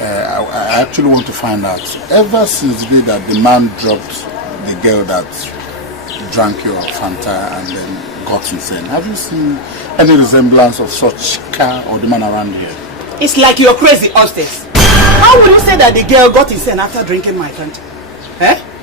I actually want to find out. Ever since the day that the man dropped the girl that drank your Fanta and then got insane, have you seen any resemblance of such car or the man around here? It's like you're crazy, hostess. How would you say that the girl got insane after drinking my Fanta?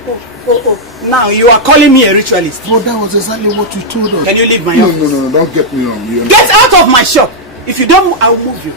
Oh. Now you are calling me a ritualist. Well, that was exactly what you told us. Can you leave my office? No, don't get me wrong. Get out of my shop! If you don't, I will move you.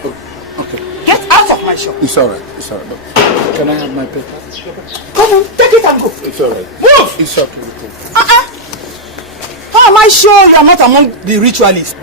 Okay. Get out of my shop. It's alright. Can I have my paper? Come on, take it and go. It's alright. Move! It's okay. How am I sure you are not among the ritualists?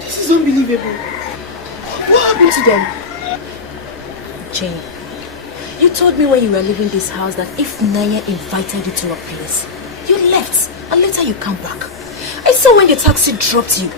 This is unbelievable. What happened to them? Jane, you told me when you were leaving this house that if Naya invited you to a place, you left and later you come back. I saw when the taxi dropped you.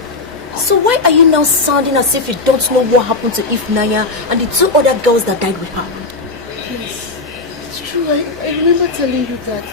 So why are you now sounding as if you don't know what happened to Naya and the 2 other girls that died with her? Yes, it's true. I remember telling you that.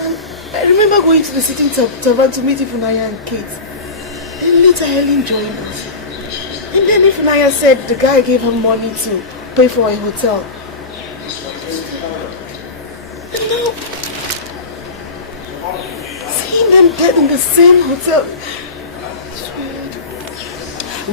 And I remember going to the sitting tavern to meet Naya and Kate. And later Helen joined us. And then Naya said the guy gave her money to pay for a hotel. And now, seeing them dead in the same hotel.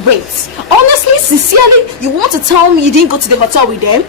Wait, honestly, sincerely, you want to tell me you didn't go to the hotel with them?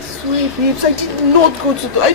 Sweet babes, I did not go to the...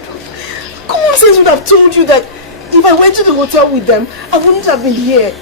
Common sense would have told you that if I went to the hotel with them, I wouldn't have been here.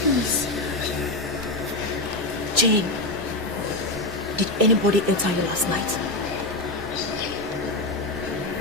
Please. Jane, did anybody enter you last night?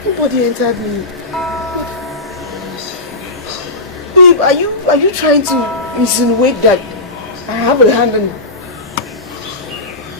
Nobody entered me. Babe, are you trying to insinuate that I have a hand in...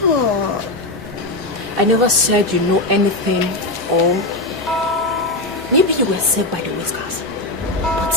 Oh. I never said you know anything, or maybe you were saved by the whiskers. But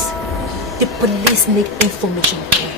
the police need information here.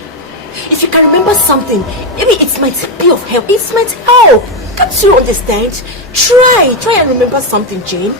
If you can remember something, maybe it might be of help. It might help. Can't you understand? Try and remember something, Jane.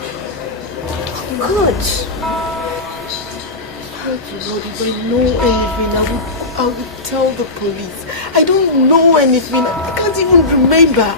Good. Thank you, Lord. If I know anything, I would tell the police. I don't know anything. I can't even remember.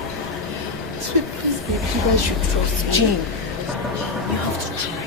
So please, baby, you guys should trust me. Jane, you have to try.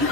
You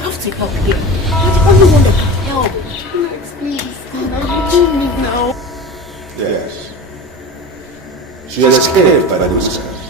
have to help here. You're the only one that can help. Can I explain this thing? I really need now. Yes. She has escaped by the whiskers.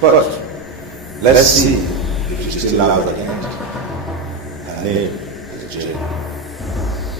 But let's see if she's still alive at the end. Her name is Jane.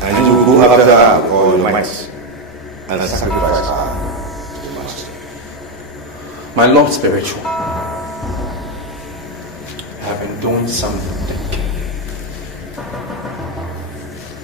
And you will go after her with all your might and sacrifice her to the master. My Lord Spiritual, I have been doing something.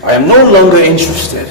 I am no longer interested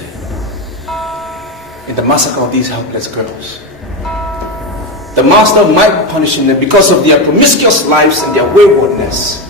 in the massacre of these helpless girls. The master might be punishing them because of their promiscuous lives and their waywardness,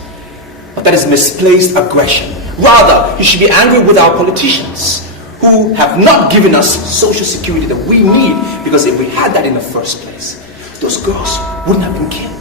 but that is misplaced aggression. Rather, you should be angry with our politicians who have not given us social security that we need, because if we had that in the first place, those girls wouldn't have been killed.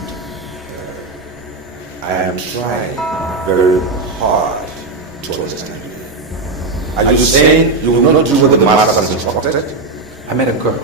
I am trying very hard to understand you. Are you saying you will not do what the master has instructed? I met a girl.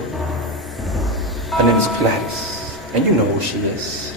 Her name is Gladys, and you know who she is,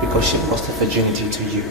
because she lost her virginity to you.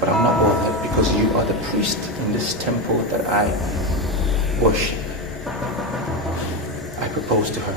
But I'm not bothered, because you are the priest in this temple that I worship. I proposed to her.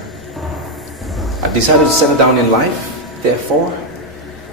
I decided to settle down in life, therefore,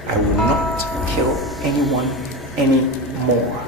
I will not kill anyone anymore.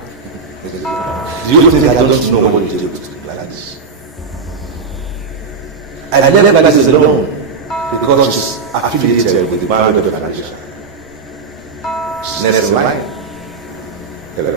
Do you think I don't know what you did with Gladys? I left Gladys alone because she's affiliated with the band of Nigeria. She's next in line. Hello.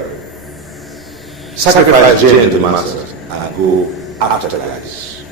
Sacrifice Jane to the masters and go after Gladys.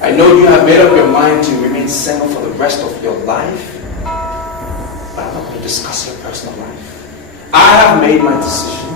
I know you have made up your mind to remain single for the rest of your life, but I'm not going to discuss your personal life. I have made my decision,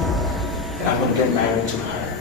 and I'm going to get married to her.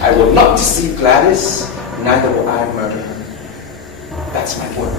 I will not deceive Gladys, neither will I murder her. That's my word.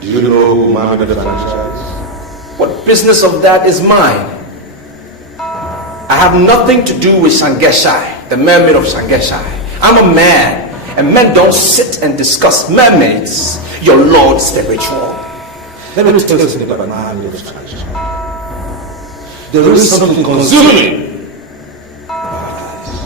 Do you know who Mohammed the franchise? What business of that is mine? I have nothing to do with Shangeshai, the mermaid of Shangeshai. I'm a man, and men don't sit and discuss mermaids, your Lord Spiritual. Let me tell you something about Mohammed of Shangeshai. There is something consuming about Gladys.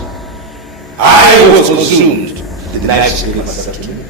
I was consumed the night she gave herself to me.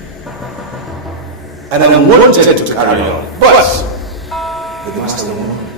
and I wanted to carry on, but the master warned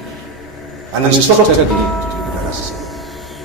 and instructed me to do that.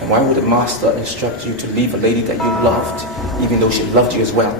And why would the master instruct you to leave a lady that you loved, even though she loved you as well?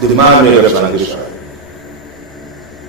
The man made a transition,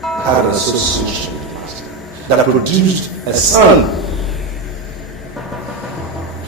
had an association with the master that produced a son,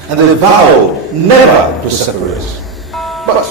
and they vowed never to separate, but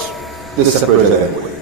they separated anyway.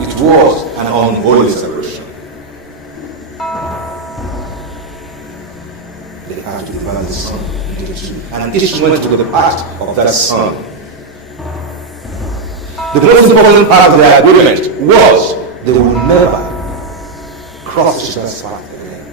It was an unholy separation. They had to divide the son into two, and each went to the path of that son. The most important part of the agreement was they would never cross each other's path again.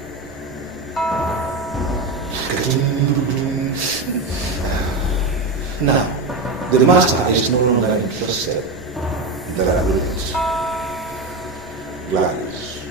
Now, the master is no longer interested in that agreement. Gladys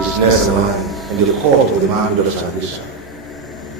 is next in line in the court of the man of transition.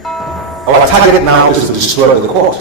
Our target now is to destroy the court.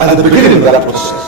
And at the beginning of that process,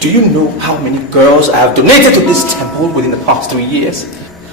do you know how many girls I have donated to this temple within the past 3 years?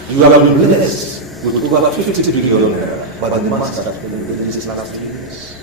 You have been blessed with over 50 billion naira by the master within these last 3 years.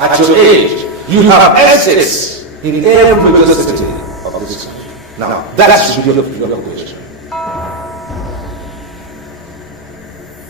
At your age, you have assets in every major city of this country. Now, that should be your question.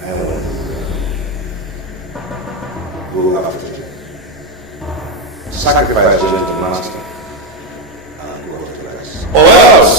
I want to go after you. Sacrifice to the master. Or else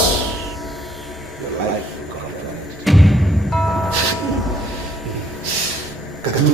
your life will come to an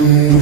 end.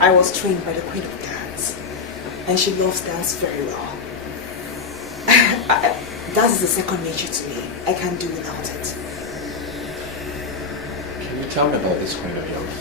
I was trained by the Queen of Dance, and she loves dance very well. Dance is a second nature to me. I can't do without it. Can you tell me about this queen of yours?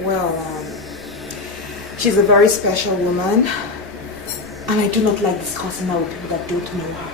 Well, she's a very special woman, and I do not like discussing her with people that don't know her.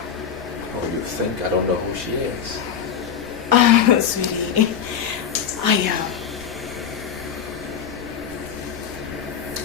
Oh, you think I don't know who she is? Sweetie,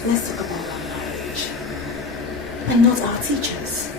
let's talk about our marriage and not our teachers.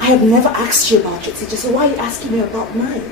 I have never asked you about your teachers, so why are you asking me about mine?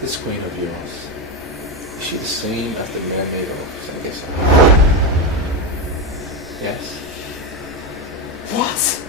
This queen of yours, is she the same as the mermaid of Sangesa? Yes? What?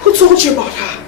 Who told you about her?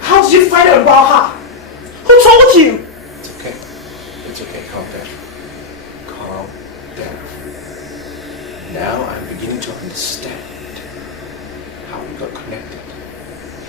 How did you find out about her? Who told you? It's okay. It's okay. Calm down. Calm down. Now I'm beginning to understand how we got connected.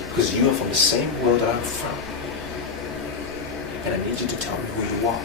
Because you are from the same world that I'm from. And I need you to tell me who you are.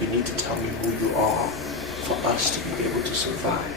You need to tell me who you are for us to be able to survive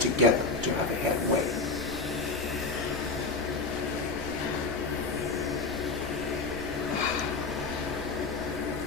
together, to have a headway.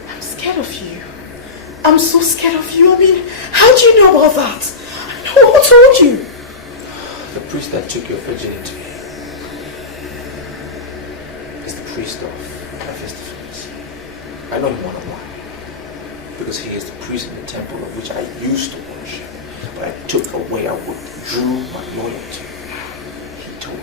I'm scared of you. I'm so scared of you. I mean, how do you know about that? Who told you? The priest that took your virginity is the priest of Mephistopheles. I know him one-on-one because he is the priest in the temple of which I used to worship, but I took away, I withdrew my loyalty. He told me.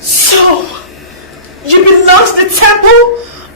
So, you belong to the temple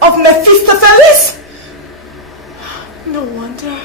of Mephistopheles? No wonder.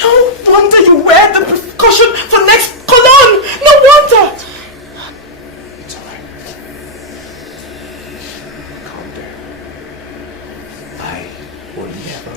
No wonder you wear the precaution for next cologne. No wonder. It's alright. Calm down. I will never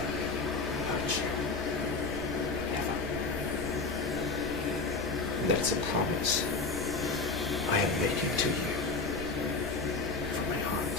hurt you. Never. That's a promise I am making to you from my heart.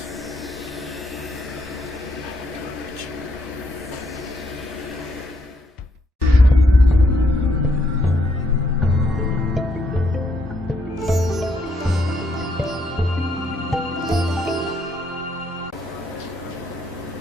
I will never hurt you.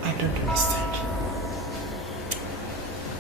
I don't understand.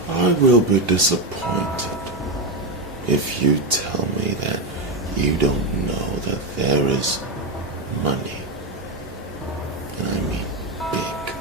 I will be disappointed if you tell me that you don't know that there is money, and I mean big,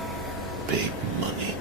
big money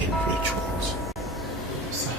in rituals. Sir,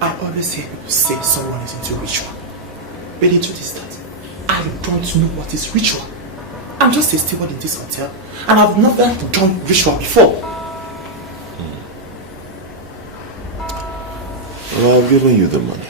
I always hear people say someone is into ritual. But the truth is that I don't know what is ritual. I'm just a steward in this hotel, and I've never done ritual before. Well, I've given you the money.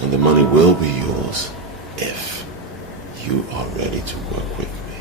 And the money will be yours if you are ready to work with me.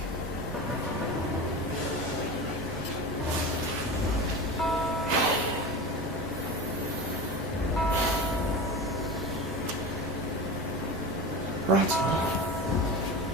Right.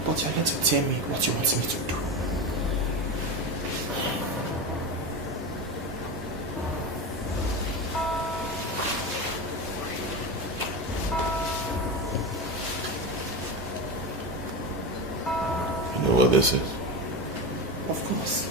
But you're going to tell me what you want me to do. This is? Of course.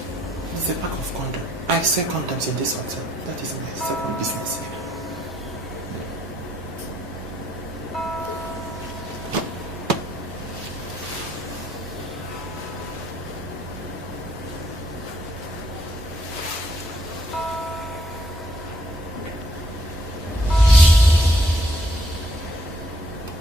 It's a pack of condoms. I sell condoms in this hotel. That is my second business here.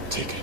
Take it.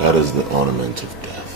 That is the ornament of death.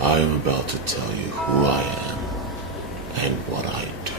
I am about to tell you who I am and what I do.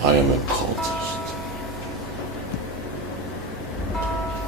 I am a cultist,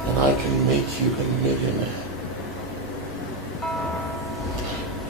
and I can make you a millionaire.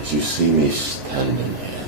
As you see me standing here,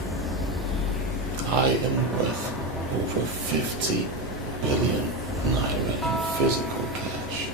I am worth over 50 billion naira in physical cash.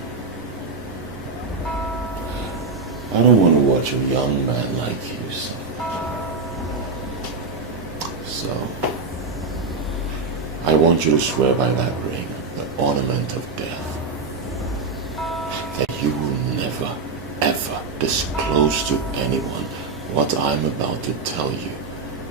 I don't want to watch a young man like you suffer. So, I want you to swear by that ring, the ornament of death, that you will never, ever disclose to anyone what I'm about to tell you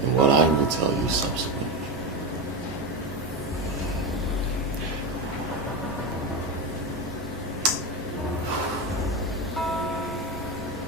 and what I will tell you subsequently.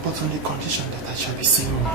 But on the condition that I shall be seeing money.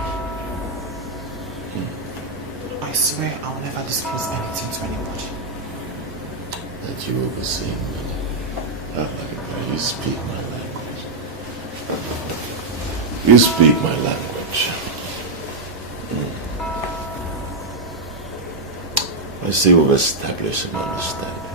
I swear I will never disclose anything to anybody. That you will be seeing money. You speak my language. You speak my language. I see we've established an understanding.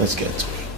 Let's get to it.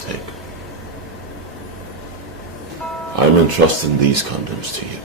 Take. I'm entrusting these condoms to you.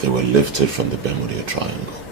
They were lifted from the Bermuda Triangle.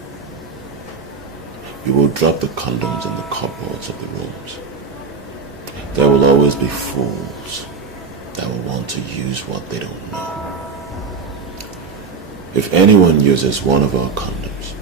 You will drop the condoms in the cupboards of the rooms. There will always be fools that will want to use what they don't know. If anyone uses one of our condoms,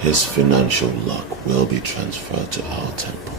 his financial luck will be transferred to our temple.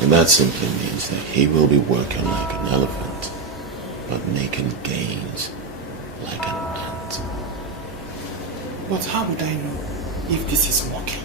And that simply means that he will be working like an elephant, but making gains like an ant. But how would I know if this is working?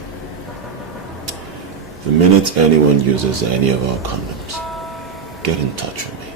The minute anyone uses any of our condoms, get in touch with me.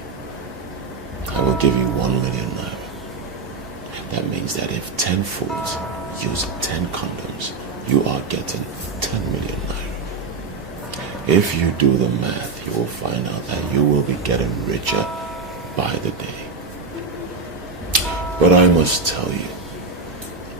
I will give you 1 million naira. That means that if 10 fools use 10 condoms, you are getting 10 million naira. If you do the math, you will find out that you will be getting richer by the day. But I must tell you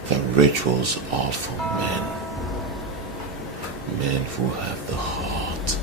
that rituals are for men. Men who have the heart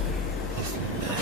of men.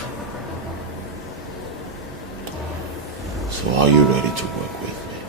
So are you ready to work with me?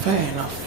Fair enough.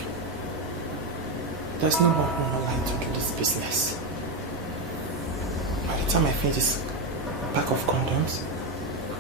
There's no one who will like to do this business. By the time I finish this pack of condoms,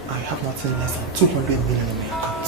I have nothing less than 200 million in my account.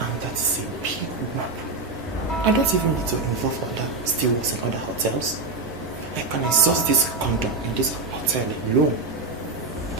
And that is a big one. I don't even need to involve other stewards in other hotels. I can exhaust this condom in this hotel alone.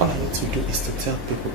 All I need to do is to tell people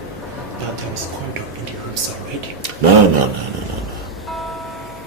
that there is condom in the rooms already. No.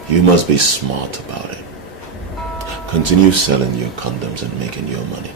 You must be smart about it. Continue selling your condoms and making your money.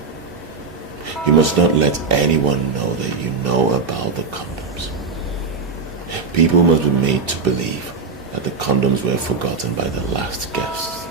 You must not let anyone know that you know about the condoms. People must be made to believe that the condoms were forgotten by the last guests.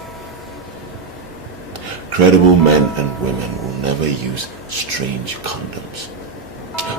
Credible men and women will never use strange condoms.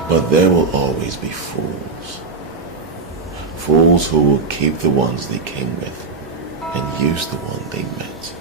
But there will always be fools. Fools who will keep the ones they came with and use the one they met.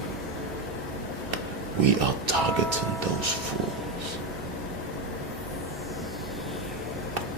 We are targeting those fools.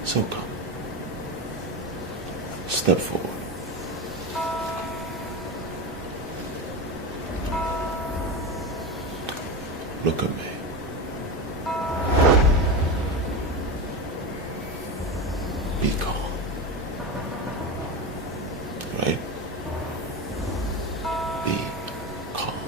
So come. Step forward. Look at me. Be calm. Right? Be calm.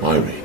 Myri.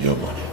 Your money.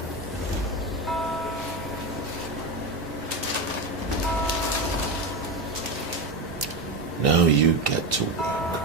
Now you get to work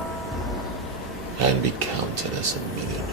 and be counted as a millionaire.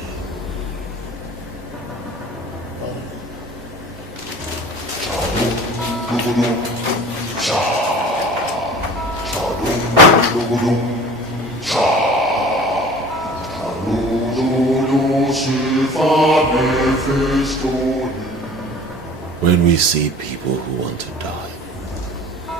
When we see people who want to die,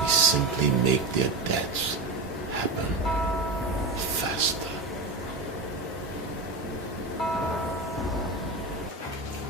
we simply make their deaths happen faster.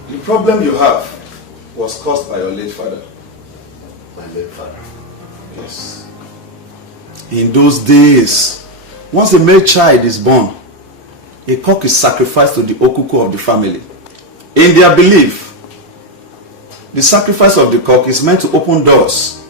The problem you have was caused by your late father. My late father? Yes. In those days, once a male child is born, a cock is sacrificed to the okuko of the family. In their belief, the sacrifice of the cock is meant to open doors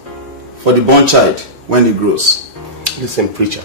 for the born child when he grows. Listen, preacher.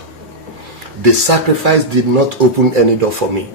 The sacrifice did not open any door for me.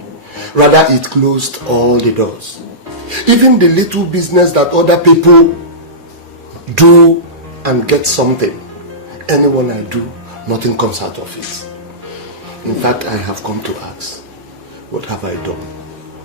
Rather, it closed all the doors. Even the little business that other people do and get something, anyone I do, nothing comes out of it. In fact, I have come to ask, what have I done?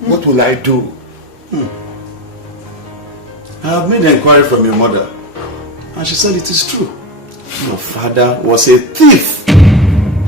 What will I do? I have made an inquiry from your mother, and she said it is true. Your father was a thief.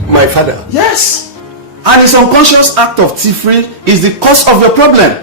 My father? Yes. And his unconscious act of thievery is the cause of your problem.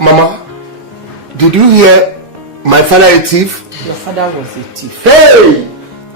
Mama, did you hear my father a thief? Your father was a thief. Hey!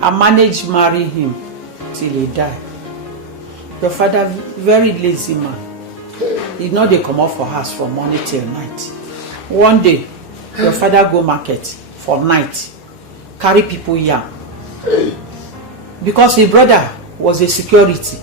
I managed to marry him till he died. Your father, very lazy man. He know they come out for house from morning till night. One day, your father go market for night, carry people yam. Because his brother was a security.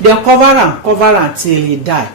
They cover him till he die.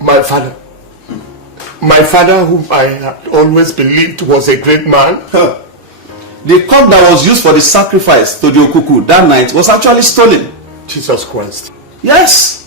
My father whom I had always believed was a great man. The cup that was used for the sacrifice to the Okuku that night was actually stolen. Jesus Christ. Yes.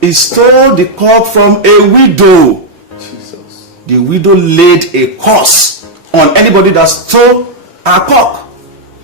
He stole the cup from a widow. Jesus. The widow laid a curse on anybody that stole her cup.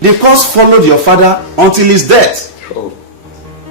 The curse followed your father until his death. Oh.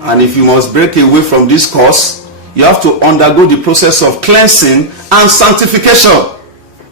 And if you must break away from this curse, you have to undergo the process of cleansing and sanctification.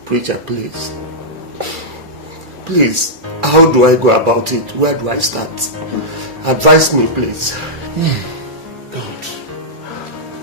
Preacher, please. Please, how do I go about it? Where do I start? Advise me, please. God,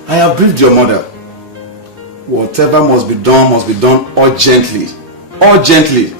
I have briefed your mother. Whatever must be done urgently. Urgently.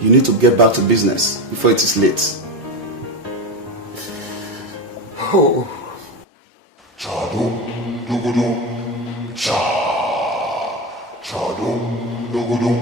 You need to get back to business before it is late. Oh. Chadum dugudum cha. Chadum dugudum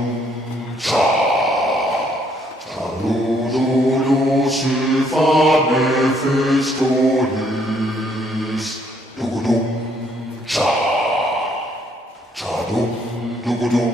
cha. Chadum silva mefistolis. Dugudum cha. Chadum dugudum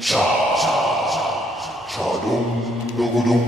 cha. Chadum dugudum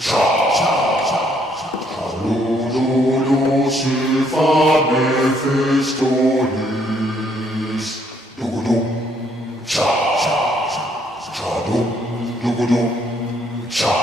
cha. Silva mefistolis. Dugudum cha. Chadum dugudum cha.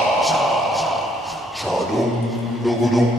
Chadum dugudum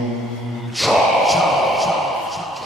cha.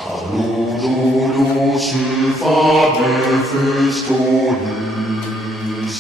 Chadum silva mefistolis.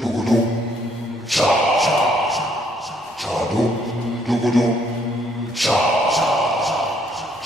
Dugudum cha. Chadum dugudum cha.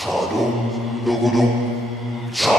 Chadum dugudum cha.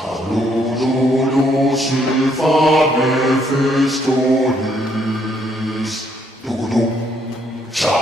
Chadum silva mefistolis. Dugudum cha.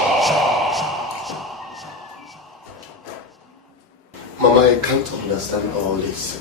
Mama, I can't understand all this.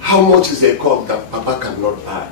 How much is a cup that Papa cannot buy?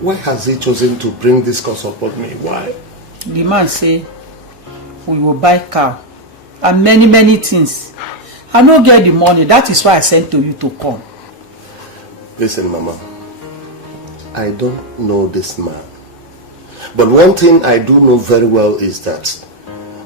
Why has he chosen to bring this curse upon me? Why? The man say, we will buy cow and many things. I don't get the money. That is why I sent to you to come. Listen, Mama. I don't know this man. But one thing I do know very well is that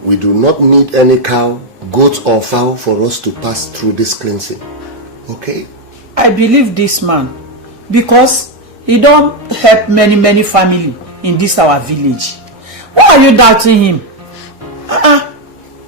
we do not need any cow, goat or fowl for us to pass through this cleansing. Okay? I believe this man because he don't help many family in this our village. Why are you doubting him?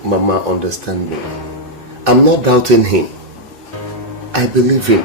Mama, understand me. I'm not doubting him. I believe him.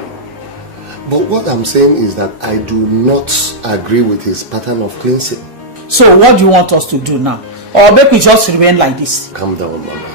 But what I'm saying is that I do not agree with his pattern of cleansing. So what do you want us to do now? Or make we just remain like this? Calm down, Mama.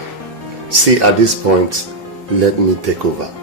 See, at this point, let me take over.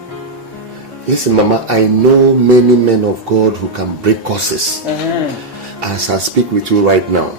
Listen, Mama, I know many men of God who can break curses. As I speak with you right now,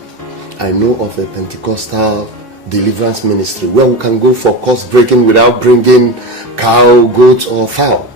I know of a Pentecostal deliverance ministry where we can go for curse breaking without bringing cow, goat or fowl.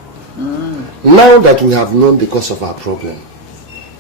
Now that we have known the cause of our problem,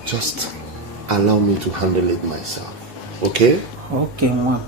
just allow me to handle it myself. Okay? Okay, Mama.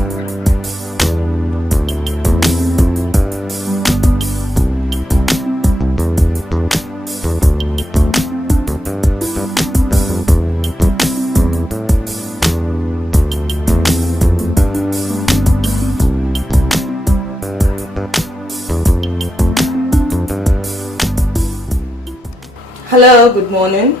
Hello, good morning.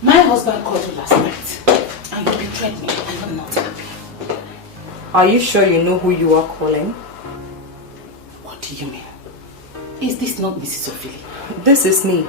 My husband called you last night and you betrayed me and I'm not happy. Are you sure you know who you are calling? What do you mean? Is this not Mrs. Ophelia? This is me.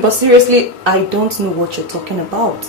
But seriously, I don't know what you're talking about.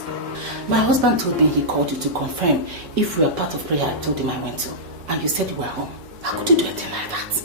My husband told me he called you to confirm if you were part of prayer I told him I went to. And you said you were home. How could you do anything like that?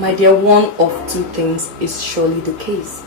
My dear, one of two things is surely the case.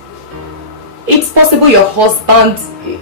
It's possible your husband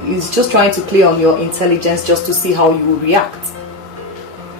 is just trying to play on your intelligence just to see how you will react.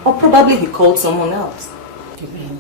Or probably he called someone else. You mean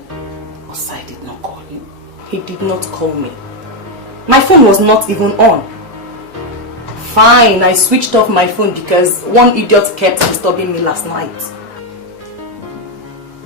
Osai did not call you? He did not call me. My phone was not even on. Fine, I switched off my phone because one idiot kept disturbing me last night.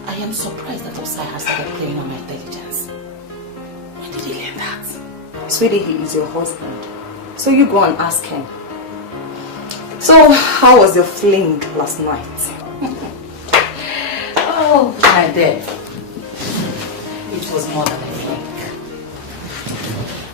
I am surprised that Osai has started playing on my intelligence. When did he learn that? Sweetie, he is your husband. So you go and ask him. So, how was your fling last night? Oh, my dear. It was more than a fling.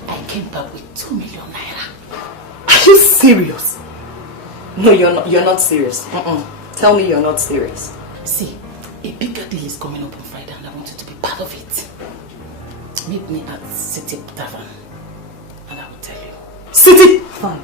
I came back with 2 million naira. Are you serious? No, you're not serious. Tell me you're not serious. See, a bigger deal is coming up on Friday and I want you to be part of it. Meet me at City Tavern and I will tell you. City Tavern?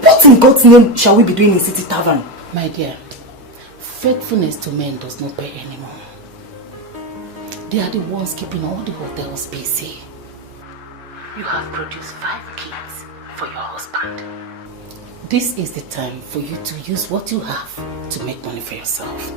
What in God's name shall we be doing in City Tavern? My dear, faithfulness to men does not pay anymore. They are the ones keeping all the hotels busy. You have produced 5 kids for your husband. This is the time for you to use what you have to make money for yourself.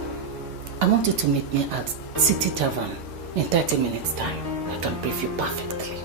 I want you to meet me at City Tavern in 30 minutes time. I can brief you perfectly.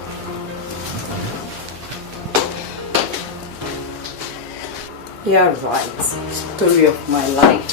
You're right. Story of my life.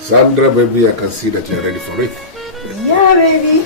Sandra, baby, I can see that you're ready for it. Yeah, baby.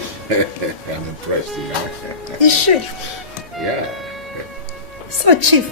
I'm impressed, you know. You should. Yeah. So, Chief,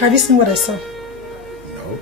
have you seen what I saw? No.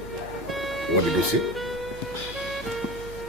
What did you see?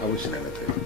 I wish I never tell you.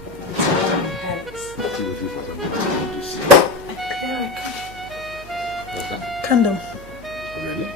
What do you think for something to see? What's that? Condom. Really?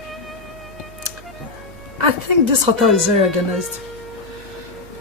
I think this hotel is very organized.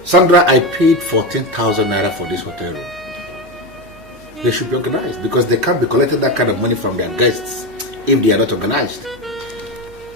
Sandra, I paid 14,000 naira for this hotel room. They should be organized because they can't be collecting that kind of money from their guests if they are not organized.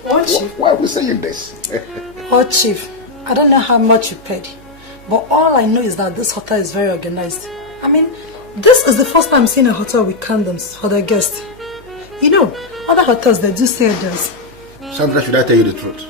What, Chief? Why are we saying this? Oh, Chief, I don't know how much you paid, but all I know is that this hotel is very organized. I mean, this is the first time I'm seeing a hotel with condoms for their guests. You know, other hotels, they do say this. Sandra, should I tell you the truth?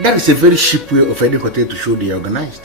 That is a very cheap way of any hotel to show they are organized.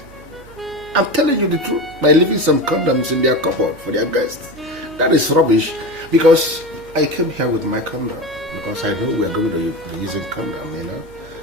I'm telling you the truth. By leaving some condoms in their cupboard for their guests. That is rubbish because I came here with my condom. Because I know we are going to be using condom, you know.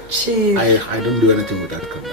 Chief. I don't do anything with that condom.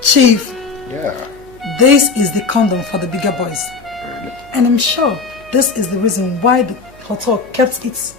Chief. Yeah. This is the condom for the bigger boys. Really? And I'm sure this is the reason why the hotel kept it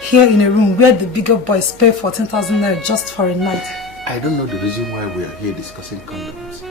here in a room where the bigger boys pay 14,000 naira just for a night. I don't know the reason why we are here discussing condoms.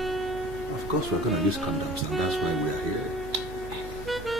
Of course we're going to use condoms and that's why we are here.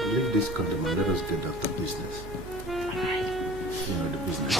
Leave this condom and let us get down to business. You know the business.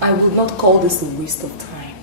I would not call this a waste of time.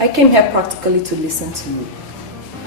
I came here practically to listen to you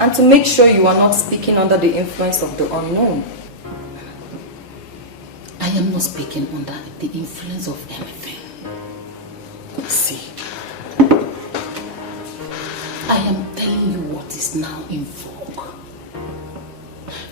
and to make sure you are not speaking under the influence of the unknown. I am not speaking under the influence of anything. See, I am telling you what is now in vogue.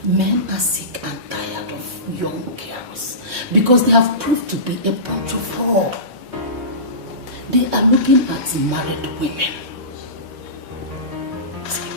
Men are sick and tired of young girls because they have proved to be a bunch of whore. They are looking at married women. See,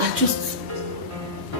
I just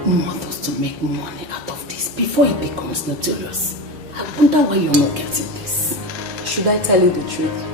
want us to make money out of this before it becomes notorious. I wonder why you're not getting this. Should I tell you the truth?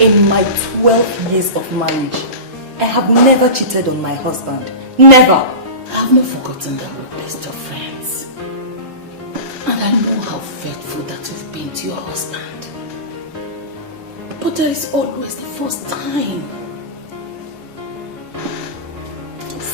In my 12 years of marriage, I have never cheated on my husband. Never. I have not forgotten that we blessed your friends. And I know how faithful that you've been to your husband. But there is always the first time.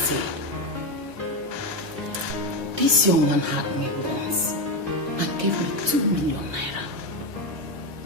See, this young man had me once and gave me 2 million naira.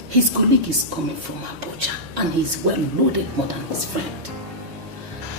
His colleague is coming from Abuja and he's well loaded more than his friend.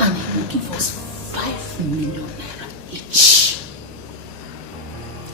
And he will give us 5 million naira each.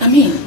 I mean,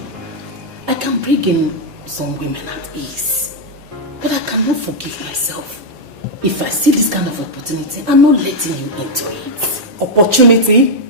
I can bring in some women at ease, but I cannot forgive myself if I see this kind of opportunity and not letting you into it. Opportunity?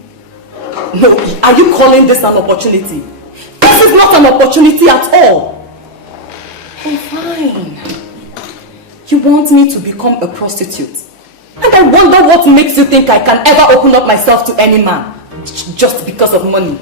No, are you calling this an opportunity? This is not an opportunity at all. Oh, fine. You want me to become a prostitute? And I wonder what makes you think I can ever open up myself to any man just because of money.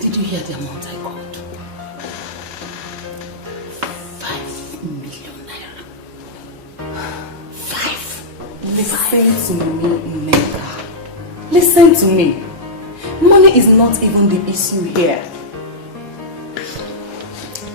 Did you hear the amount I called? 5 million naira. 5. Listen to me, Neka. Listen to me. Money is not even the issue here.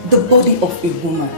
The body of a woman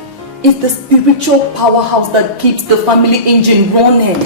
is the spiritual powerhouse that keeps the family engine running.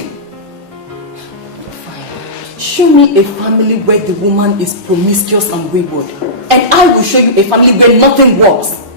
Fine. Show me a family where the woman is promiscuous and wayward, and I will show you a family where nothing works.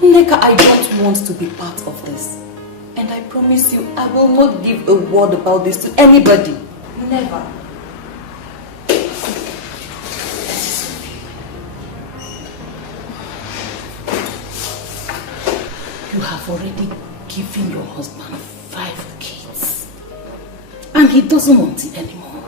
Neka, I don't want to be part of this. And I promise you, I will not give a word about this to anybody. Never. You have already given your husband 5 kids. And he doesn't want it anymore.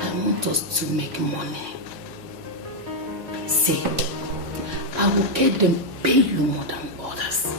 I want us to make money. See, I will get them pay you more than others.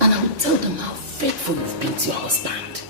And I will tell them how faithful you've been to your husband.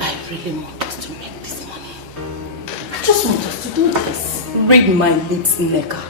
I really want us to make this money. I just want us to do this. Read my lips, Neka.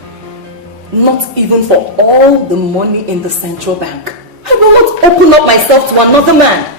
Not even for all the money in the central bank. I will not open up myself to another man.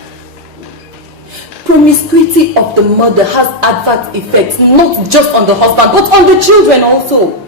Promiscuity of the mother has adverse effects, not just on the husband, but on the children also.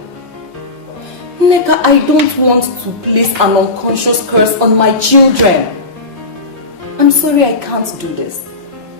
Neka, I don't want to place an unconscious curse on my children. I'm sorry I can't do this.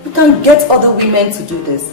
You can get other women to do this.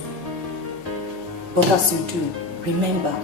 But as you do, remember,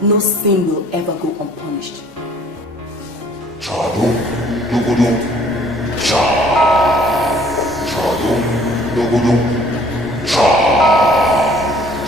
no sin will ever go unpunished. Chadum, dugudum, cha. Chadum, dugudum, cha.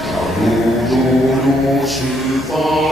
Chadum, silver.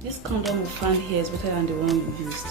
This condom we found here is better than the one you used.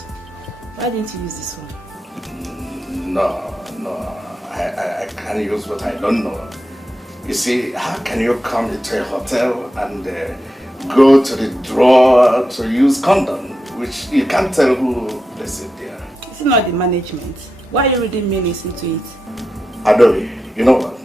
Why didn't you use this one? No. I can't use what I don't know. You see, how can you come into a hotel and go to the drawer to use condom, which you can't tell who placed it there? It's not the management. Why are you reading meanings into it? Adobe, you know what?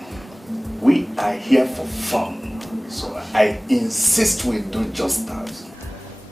We are here for fun, so I insist we do just that.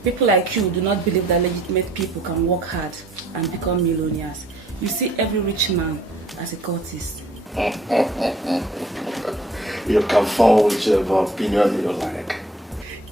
People like you do not believe that legitimate people can work hard and become millionaires. You see every rich man as a cultist. You can form whichever opinion you like.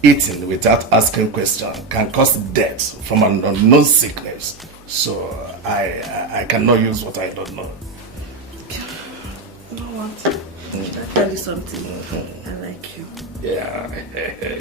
Eating without asking questions can cause death from an unknown sickness. So I cannot use what I don't know. You know what? Should I tell you something? I like you. Yeah,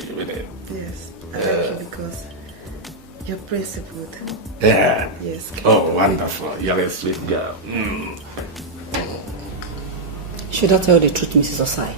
you mean it? Yes, I like you because you're principled. Yeah. Yes. Oh, wonderful. You're a sweet girl. Should I tell the truth, Mrs. Osai?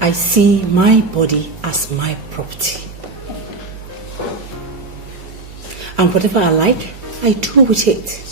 I see my body as my property. And whatever I like, I do with it.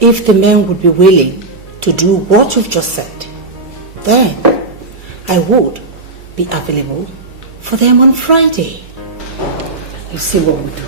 If the men would be willing to do what you've just said, then I would be available for them on Friday. You see what we do?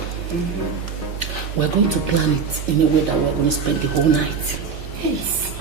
We're going to plan it in a way that we're going to spend the whole night. Yes,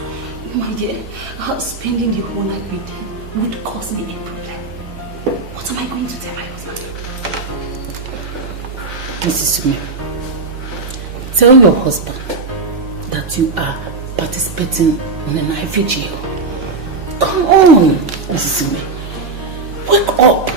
my dear, spending the whole night with him would cause me a problem. What am I going to tell my husband? Mrs. Sume, tell your husband that you are participating in an IV jail. Come on, Mrs. Sume. Wake up.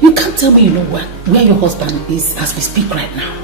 You can't tell me you know where your husband is as we speak right now.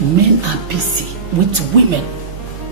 Men are busy with women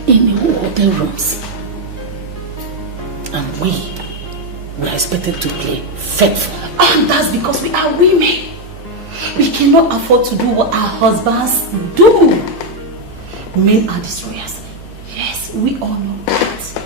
in the hotel rooms. And we are expected to play faithful. And that's because we are women. We cannot afford to do what our husbands do. Men are destroyers. Yes, we all know that.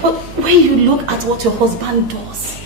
But when you look at what your husband does,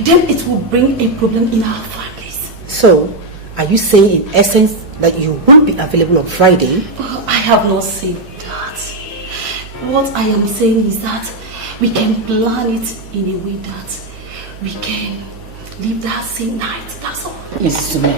then it will bring a problem in our families. So, are you saying in essence that you won't be available on Friday? I have not said that. What I am saying is that we can plan it in a way that we can leave that same night. That's all. Mrs. Sume,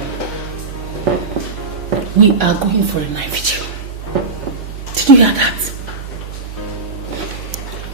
we are going for a night vigil. Did you hear that?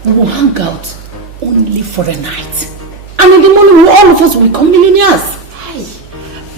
We will hang out only for a night. And in the morning, all of us will become millionaires. Hi,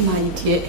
my dear.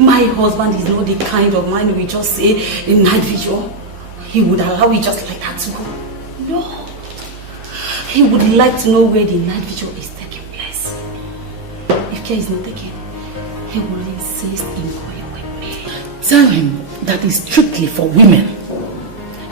My husband is not the kind of man we just say a night vigil. He would allow it just like that to go. No. He would like to know where the night vigil is taking place. If care is not taken, he will insist in going with me. Tell him that it's strictly for women.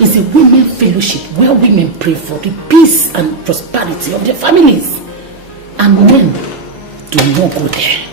It's a women fellowship where women pray for the peace and prosperity of their families. And men do not go there.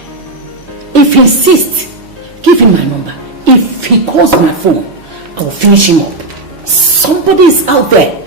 If he insists, give him my number. If he calls my phone, I will finish him up. Somebody is out there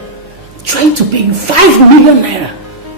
trying to pay you 5 million naira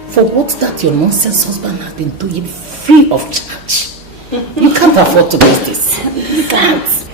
for what that your nonsense husband has been doing free of charge. You can't afford to miss this. You can't.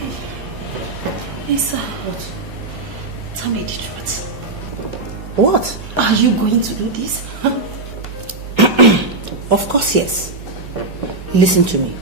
Lisa, what? Tell me the truth. What? Are you going to do this? Of course, yes. Listen to me.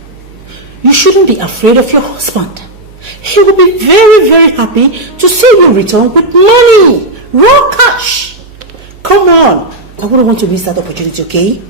You shouldn't be afraid of your husband. He will be very, very happy to see you return with money. Raw cash. Come on. I wouldn't want to miss that opportunity, okay?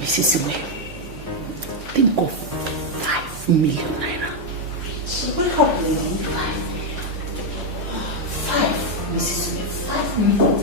Mrs. Sume, think of 5 million naira. Wake up, lady. 5, Mrs. Sume, 5 million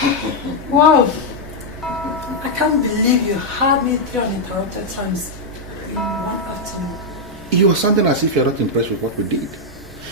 naira. Wow. I can't believe you had me 3 uninterrupted times in one afternoon. You are sounding as if you are not impressed with what we did.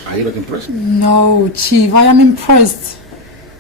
Are you not impressed? No, Chief, I am impressed.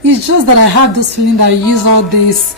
It's just that I have this feeling that I use all this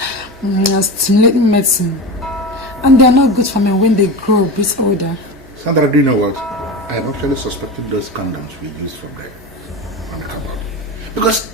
stimulating medicine. And they are not good for me when they grow a bit older. Sandra, do you know what? I have actually suspected those condoms we used from the cupboard. Because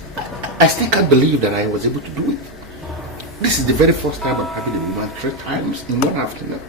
I still can't believe that I was able to do it. This is the very first time I'm having a woman 3 times in one afternoon.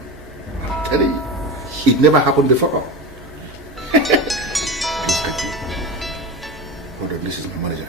I'm telling you, it never happened before. Please, can you? Hold on, this is my manager.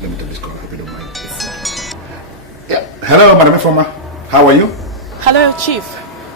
Let me take this call, I hope you don't mind. Yeah. Hello, Madam Informa. How are you? Hello, Chief.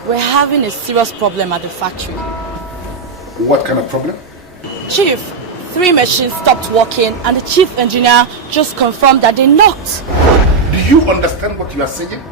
We're having a serious problem at the factory. What kind of problem? Chief, 3 machines stopped working and the chief engineer just confirmed that they knocked. Do you understand what you are saying?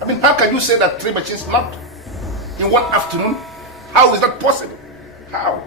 I mean, how can you say that 3 machines knocked in one afternoon? How is that possible? How?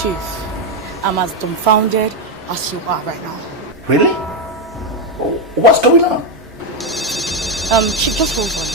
Chief, I'm as dumbfounded as you are right now. Really? Oh, what's going on? Chief, just hold on.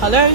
Hello?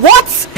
What?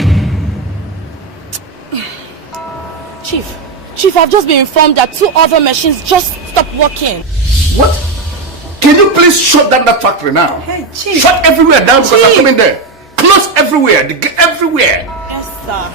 Chief, I've just been informed that 2 other machines just stopped working. What? Can you please shut down that factory now? Hey, Chief. Shut everywhere down because I'm coming there. Close everywhere, everywhere. Yes, sir.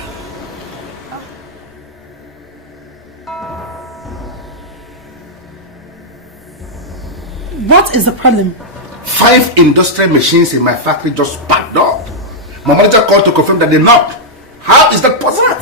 What is the problem? 5 industrial machines in my factory just packed up. My manager called to confirm that they knocked. How is that possible?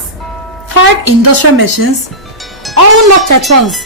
5 industrial machines, all knocked at once.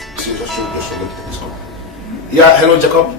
Yeah, hello, Jacob.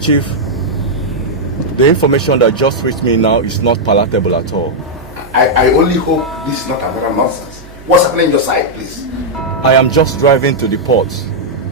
Chief, the information that just reached me now is not palatable at all. I only hope this is not another nonsense. What's happening on your side, please? I am just driving to the port.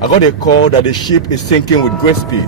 I got a call that the ship is sinking with great speed.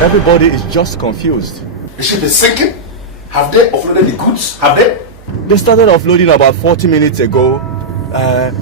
Everybody is just confused. The ship is sinking? Have they offloaded the goods? Have they? They started offloading about 40 minutes ago.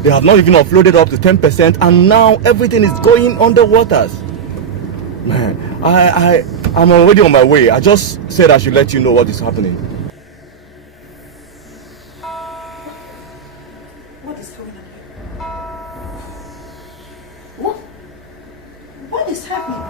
They have not even offloaded up to 10%, and now everything is going underwaters. Man, I'm already on my way. I just said I should let you know what is happening. What is going on? What is happening?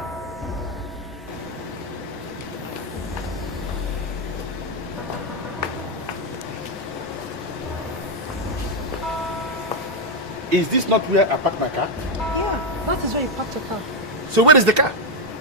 Is this not where I parked my car? Yeah, that is where you parked your car. So where is the car?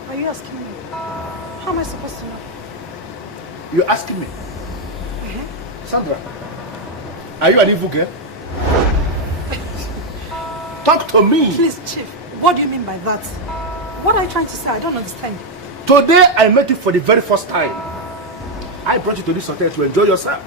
Are you asking me? How am I supposed to know? You're asking me? Sandra, are you an evil girl? Talk to me. Please, Chief, what do you mean by that? What are you trying to say? I don't understand. Today I met you for the very first time. I brought you to this hotel to enjoy yourself.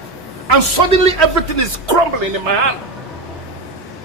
And suddenly everything is crumbling in my hand.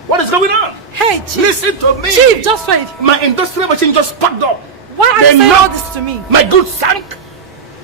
What is going on? Hey, Chief. Listen to me. Chief, just wait. My industrial machine just packed up. Why are you saying all this to me? My goods sank.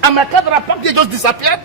And my car that I parked here just disappeared.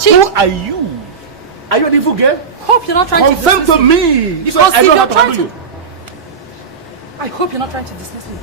Chief. Who are you? Are you an evil girl? Hope you're not trying to dismiss dismiss me. Because I if know you're how to trying handle to... you. I hope you're not trying to dismiss me.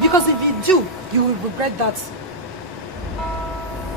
Because if you do, you will regret that.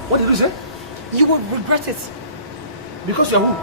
What did you say? You will regret it. Because you're who?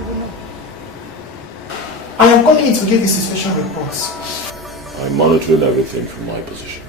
You will know. I am calling in to give this situation reports. I'm monitoring everything from my position.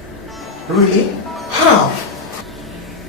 Really? How?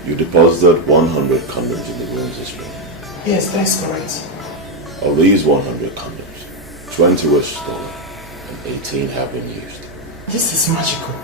You deposited 100 condoms in the rooms this morning. Yes, that's correct. Of these 100 condoms, 20 were stolen and 18 have been used. This is magical.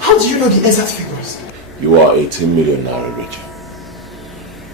How do you know the exact figures? You are 18 million naira richer.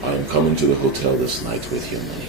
I am coming to the hotel this night with your money.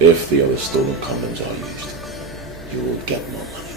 If the other stolen condoms are used, you will get more money.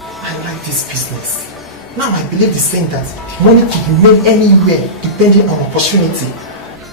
I like this business. Now I believe the saying that money could be made anywhere depending on opportunity.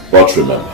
But remember,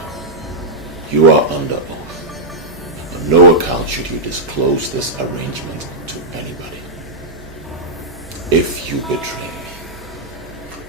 you are under oath. On no account should you disclose this arrangement to anybody. If you betray me,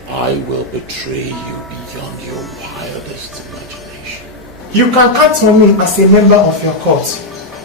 I will betray you beyond your wildest imagination. You can count on me as a member of your court.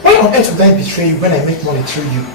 Why on earth would I betray you when I make money through you?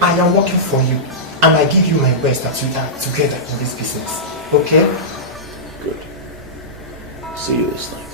I am working for you, and I give you my best that we are together in this business. Okay? Good. See you this night.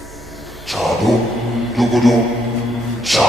Chadum, dugudum, cha.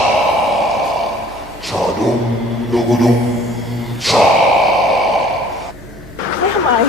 Chadum, dugudum, cha. Where am I?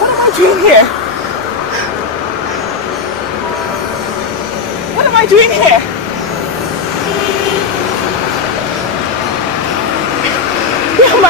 What am I doing here? What am I doing here? Where am I?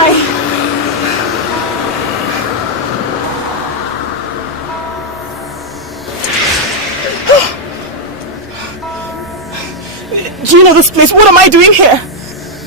Do you know this place? What am I doing here?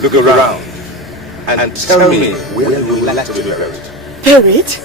Look around and tell me where you would like to be buried. Buried?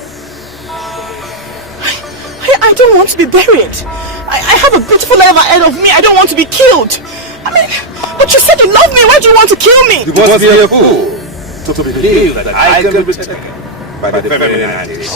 I don't want to be buried. I have a beautiful life ahead of me. I don't want to be killed. I mean, but you said you love me. Why do you want to kill me? You must be a fool to believe that I can be taken by the feminine antics.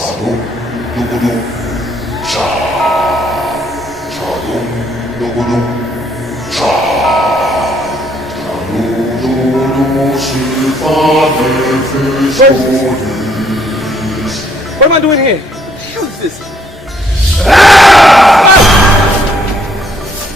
What am I doing here? Who is this?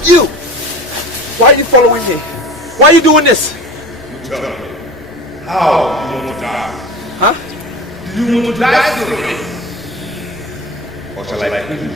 You! Why are you following me? Why are you doing this? Tell me, how do you want to die? Huh? Do you want to die slowly? Or shall I kill you?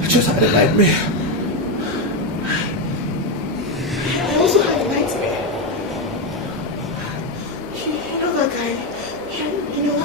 I just had a nightmare. I also had a nightmare. You know that guy? You know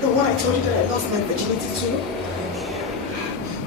the one I told you that I lost my virginity to?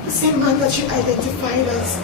The same man that you identified as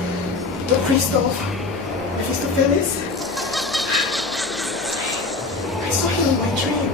the priest of Mephistopheles? wasn't my dream.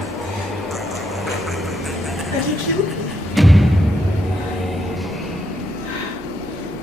And you killed me.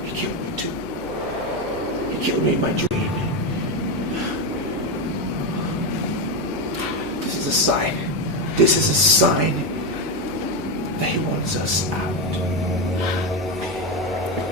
You killed me too. You killed me in my dream. This is a sign. This is a sign that he wants us out.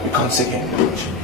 We can't say anything.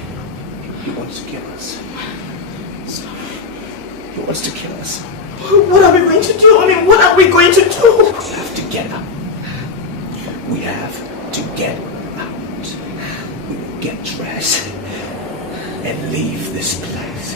He wants to kill us. He wants to kill us. What are we going to do? I mean, what are we going to do? We have to get out. We have to get out. We will get dressed and leave this place.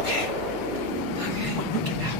Okay? When we get out.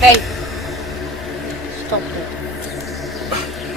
Hey, stop it.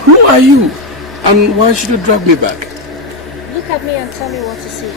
Who are you? And why should you drag me back? Look at me and tell me what to see.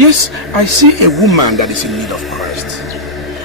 Yes, I see a woman that is in need of Christ.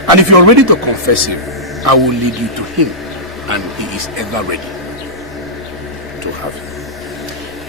And if you're ready to confess him, I will lead you to him. And he is ever ready to have you.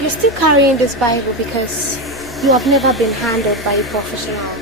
You're still carrying this Bible because you have never been handled by a professional.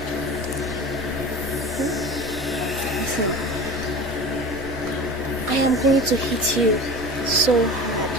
Listen, I am going to hit you so hard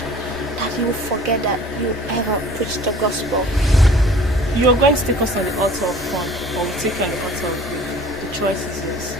that you will forget that you ever preached the gospel. You're going to take us on the altar of fun, or we'll take you on the altar of grief. The choice is yours.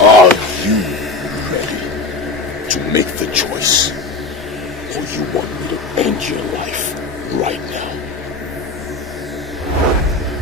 Are you ready to make the choice? Or you want me to end your life right now?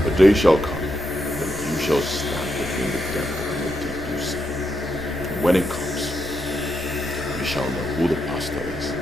A day shall come when you shall stand between the devil and the deep blue sea. And when it comes, you shall know who the pastor is.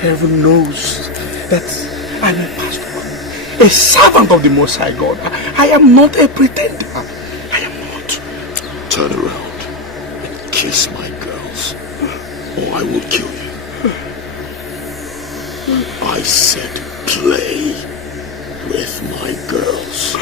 Heaven knows that I'm a pastor, a servant of the Most High God. I am not a pretender. I am not. Turn around and kiss my girls, or I will kill you. I said play with my girls.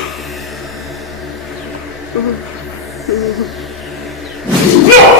No!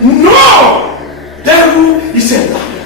No! Devil is a liar.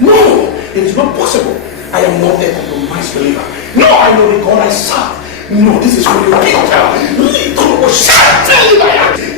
No! It is not possible. I am not a compromised believer. No, I know the God I serve. No, this is for the real hell.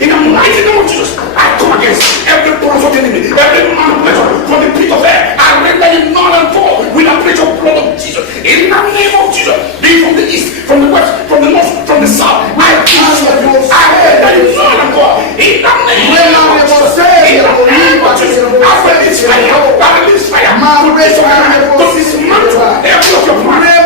In the mighty name of Jesus, I come against every plot of the enemy, every manipulation from the pit of hell. I render it null and void with the precious blood of Jesus. In the name of Jesus, be from the east, from the west, from the north, from the south. I render it null and void. In the name of Jesus. In the name of Jesus. I release fire. I release fire. To dismantle every of your plan.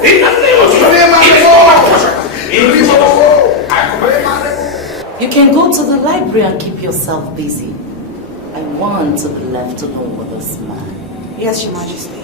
In the name of Jesus. You can go to the library and keep yourself busy. I want to be left alone with this man. Yes, Your Majesty.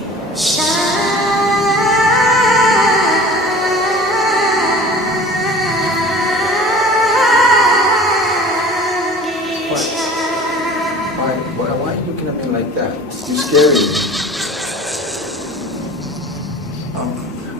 Why are you looking at me like that? You're scaring me.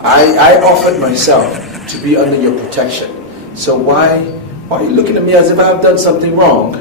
I offered myself to be under your protection. So why are you looking at me as if I've done something wrong?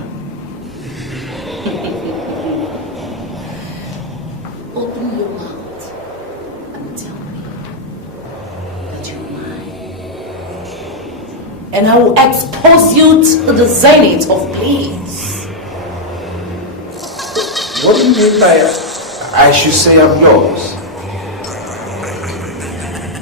Open your mouth and tell me that you're mine. And I will expose you to the zenith of bliss. What do you mean by I should say I'm yours?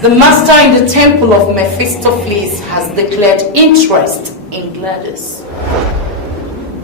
The master in the temple of Mephistopheles has declared interest in Gladys.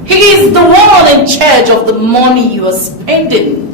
He is the one in charge of the money you are spending.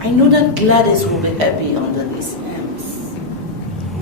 I know that Gladys will be happy under his hands.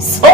So,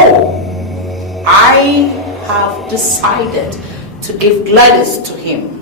I have decided to give Gladys to him.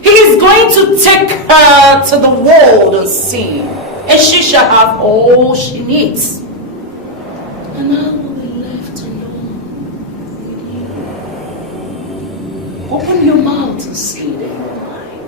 He is going to take her to the world and see, and she shall have all she needs. And I will be left alone with you. Open your mouth and say the lie.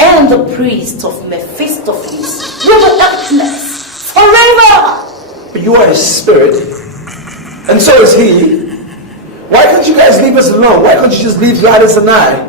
And the priest of Mephistopheles will be helpless forever. But you are his spirit, and so is he. Why can't you guys leave us alone? Why can't you just leave Gladys and I?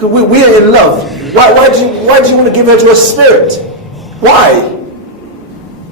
We are in love. Why do you want to give her to a spirit? Why?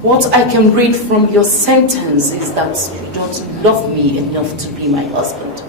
What I can read from your sentence is that you don't love me enough to be my husband.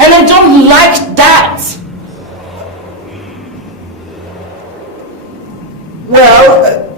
And I don't like that. Well,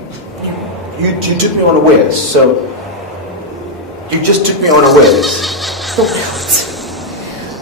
you took me unawares, so you just took me unawares.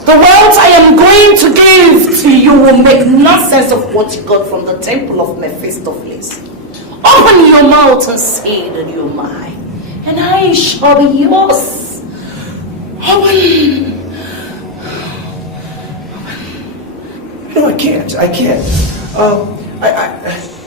The wealth I am going to give to you will make nonsense of what you got from the temple of Mephistopheles. Open your mouth and say that you're mine, and I shall be yours. Open. No, I can't.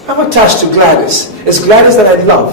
I'm attached to Gladys. It's Gladys that I love.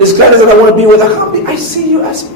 It's Gladys that I want to be with. I see you as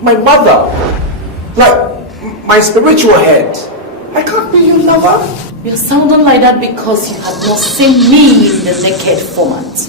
my mother. Like my spiritual head. I can't be your lover. You're sounding like that because you have not seen me in the naked format.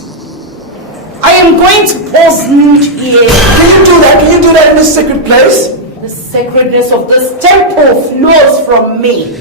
I am going to pose nude here. Can you do that? Can you do that in this sacred place? The sacredness of this temple flows from me.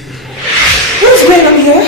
Who's going on here?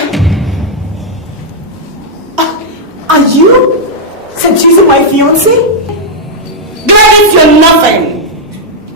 Are you seducing my fiancé? Gladys, you're nothing.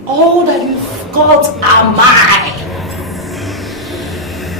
All that you've got are mine.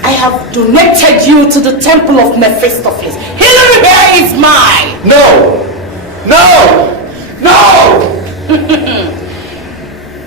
I have donated you to the temple of Mephistopheles. Hillary here is mine. No!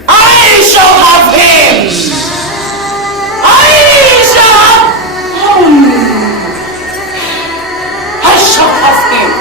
I shall have him. I shall have him.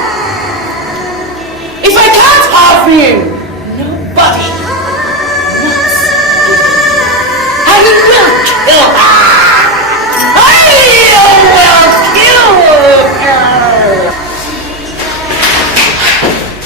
If I can't have him, nobody wants him. I will kill her.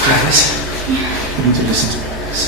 Gladys, you need to listen to me on this.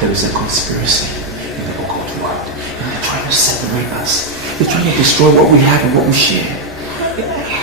There is a conspiracy in the occult world, and they're trying to separate us. They're trying to destroy what we have and what we share.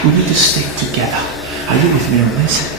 We need to stick together. Are you with me on this?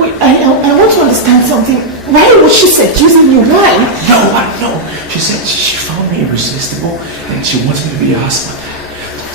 Wait, I want to understand something. Why was she seducing you? Why? No. She said she found me irresistible and she wants me to be her husband.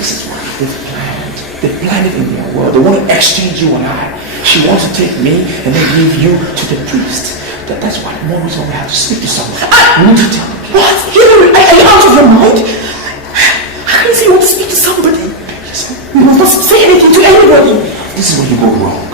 This is what they've planned. They planned it in their world. They want to exchange you and I. She wants to take me and then give you to the priest. That's why one reason we have to speak to someone. You need to tell me. What? Hillary, are you out of your mind? How can you want to speak to somebody? You must not say anything to anybody. This is where you go wrong.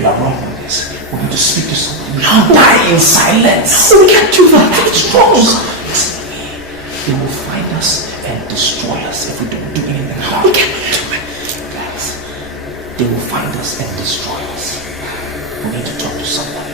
You are wrong on this. We need to speak to someone. Now die in silence. We can't do that. It's wrong. Listen to me. They will find us and destroy us if we don't do anything about it. We can't do it. Guys, they will find us and destroy us. We need to talk to someone.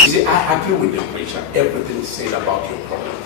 You see, I agree with the preacher. Everything said about your problem.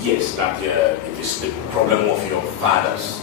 Yes, that it is the problem of your fathers,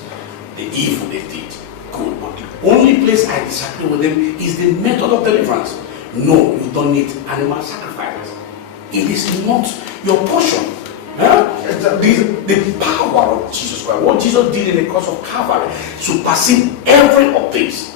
the evil they did. Good, but the only place I disagree with them is the method of deliverance. No, you don't need animal sacrifices. It is not your portion. The power of Jesus Christ, what Jesus did in the cross of Calvary, surpassing every update.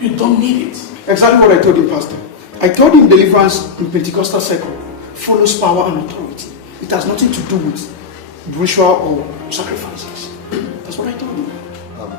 You don't need it. Exactly what I told him, Pastor. I told him deliverance in Pentecostal circle follows power and authority. It has nothing to do with ritual or sacrifices. That's what I told him.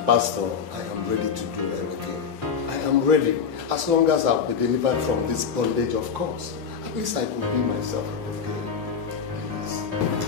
Pastor, I am ready to do anything. I am ready. As long as I'll be delivered from this bondage, of course. At least I could be myself.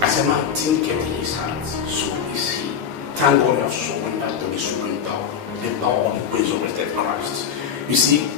As a man thinketh in his heart, so is he. Thank God you have surrendered to the supreme power, the power of the resurrected Christ. You see,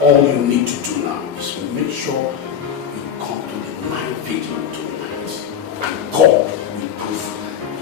all you need to do now is make sure you come to the night vigil tonight. And God will prove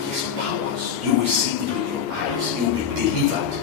his powers. You will see it with your eyes. You will be delivered.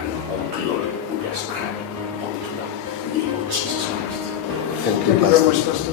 And all glory will be ascribed unto the name of Jesus Christ. Thank you, Pastor. very much, Pastor.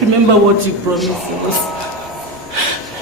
Remember what you promised us.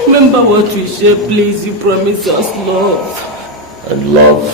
Remember what we share, please. You promised us love. And love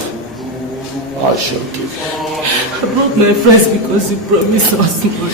I shall give you. I brought my friends because you promised us money.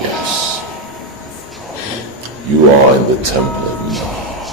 Yes. You are in the temple of love,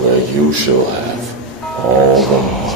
where you shall have all the money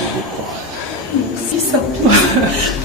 you require. Sister,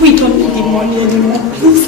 we don't need the money anymore, please.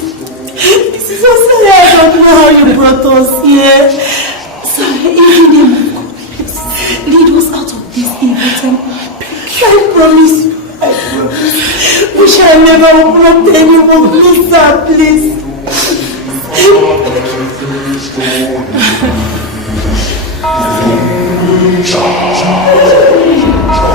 This is so sad. I don't know how you brought us here. So, in the name of God, please, lead us out of this evil temple. I promise you. I promise. We shall never open up anymore. Please, sir, please.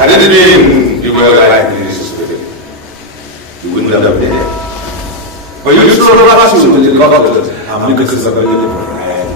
Had it been you were like this, you wouldn't have been there. But you throw the last to the government and make us available for hand.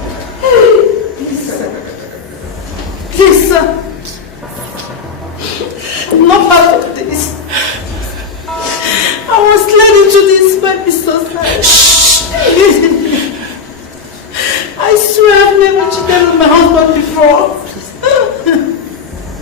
Please, sir. I'm not part of this. I was led into this by Mr. Shh! I swear I've never cheated on my husband before.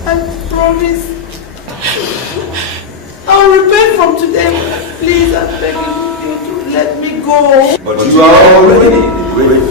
I promise. I'll repent from today. Please, I'm begging you to let me go. But you are already in the grave.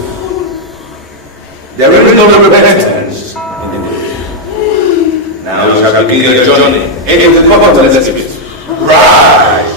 There is no repentance in the grave. Now you shall begin your journey into the bottomless pit. Rise!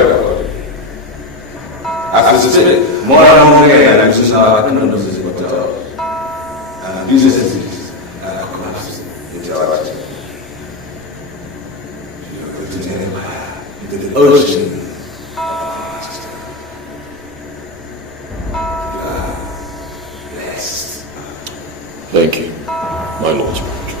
Thank you, my Lord Spiritual.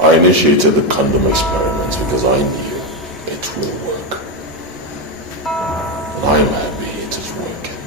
I initiated the condom experiments because I knew it will work. And I am happy it is working.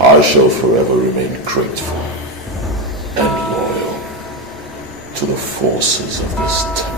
I shall forever remain grateful and loyal to the forces of this temple.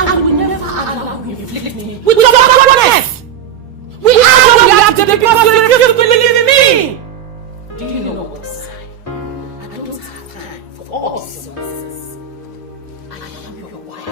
And we never allow you to inflict me with your backwardness! We are what we have today because you refuse to believe in me! Do you know what to say? I don't have time for all this nonsense. I am your wife.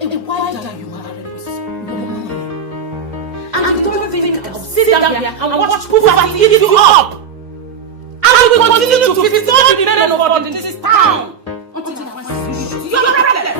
A wife that you married with your money. And I don't think I'll sit down here and watch Kufa eat you up! And we will continue to visit all the men of God in this town until I find solution to your problem!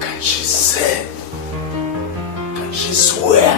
Can she say? Can she swear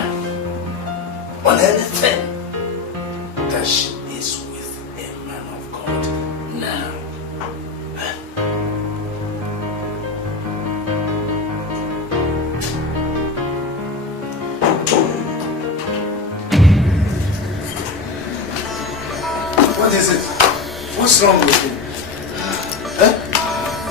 on anything? that she is with a man of God now. What is it? What's wrong with him? Huh?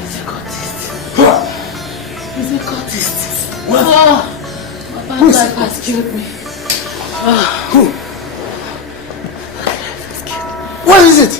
He's a cultist. He's a cultist. What? Oh, my bad life has killed me. Who? What is it?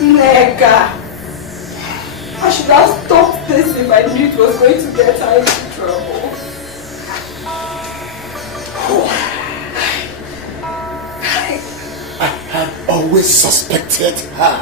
Neka. I should have stopped this if I knew it was going to get her into trouble. I had always suspected her.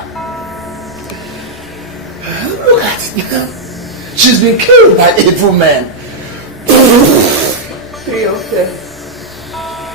Look at it now. She's been killed by evil men. 3 of them.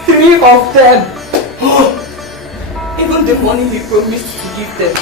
3 of them. Even the money he promised to give them.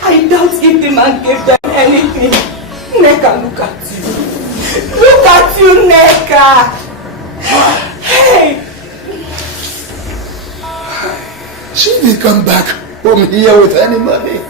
I doubt if the man gave them anything. Neka, look at you. Look at you, Neka. Hey. She didn't come back home here with any money.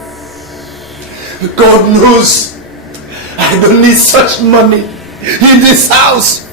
God knows I don't need such money in this house.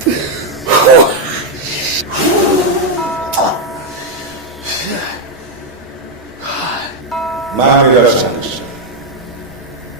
My reactions.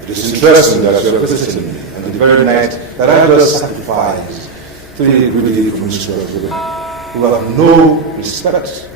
It is interesting that you are visiting me on the very night that I just sacrificed 3 greedy promiscuous women who have no respect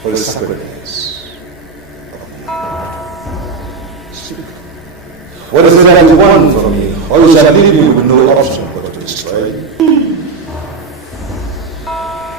for the sacredness of me. Speak. What is it that you want from me, or you shall leave me with no option but to destroy you?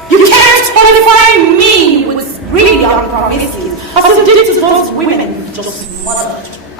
You can't qualify me with greedy or promiscuous as you did to those women you just murdered. I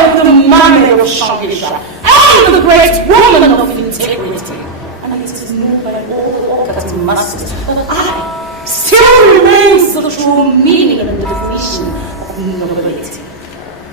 am the man of Shangisha. I am the great woman of integrity. And it is known by all Okati masters that I still remains the true meaning and definition of nobility.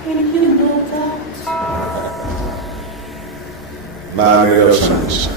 And you know that. My reactions.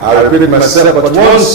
I repeat myself but once.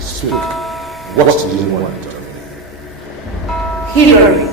Speak. What do you want? Hillary.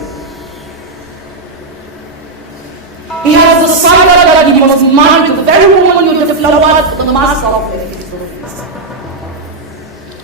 He has decided that he must marry the very woman you deflowered for the master of the office.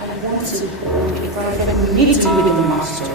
I want to hold a private meeting with the master.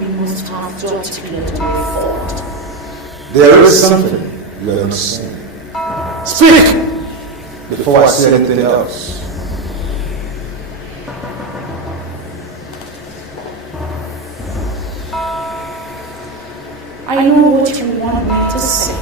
You must have to articulate my thought. There is something you have not seen. Speak! Before I say anything else. I know what you want me to say,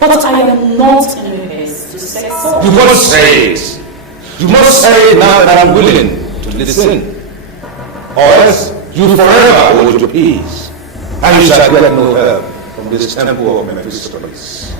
but I am not in a haste to say so. You must say it. You must say it now that I'm willing to listen. Or else you forever hold your peace, and you shall get no help from this temple of Mephistopheles.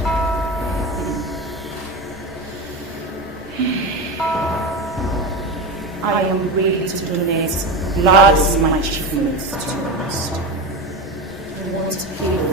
I am ready to donate large my achievements to the master. I want to heal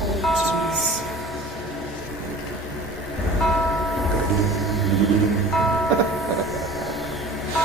all dreams.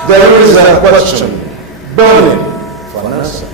There is a question burning for an answer.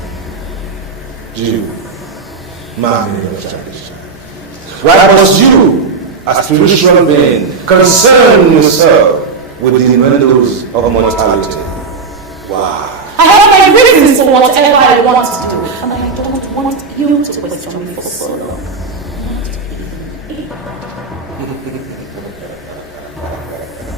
You, man of tradition, why must you, a spiritual being, concern yourself with the innuendos of mortality? Why? I have my reasons for whatever I want to do, and I don't want you to question me for so long.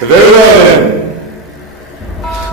Very well then.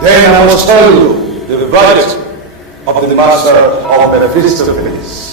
Then I must tell you the verdict of the master of Mephistopheles.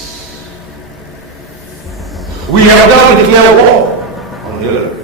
We have now declared war on Hillary.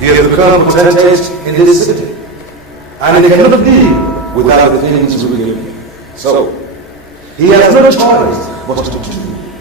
He has become potentate in this city, and he cannot live without the things we give him. So, he has no choice but to do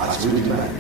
as we demand.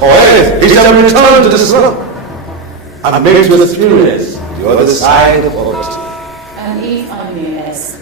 Or else, he shall return to the slum and make to experience the other side of poverty. And if I may ask,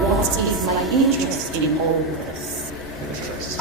what is my interest in all this? Interest.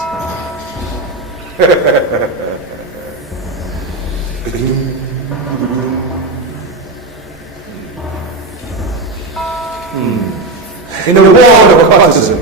In the world of occultism,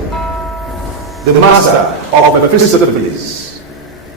the master of Mephistopheles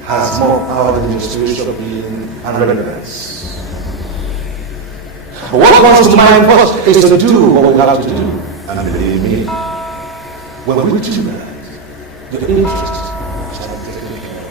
has more power than the spiritual being and relevance. But what comes to mind first is to do what we have to do. And believe me, when we do that, the interest shall be taken care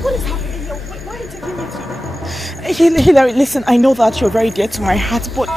What is happening here? Why are you taking me to... Hillary, listen, I know that you're very dear to my heart, but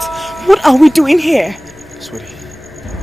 what are we doing here? Sweetie,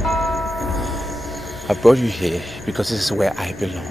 I brought you here because this is where I belong.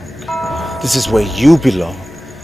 This is where you belong.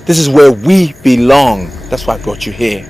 This is where we belong. That's why I brought you here.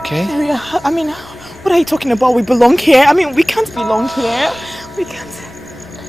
Okay? Hillary, I mean, what are you talking about? We belong here? I mean, we can't belong here. We can't...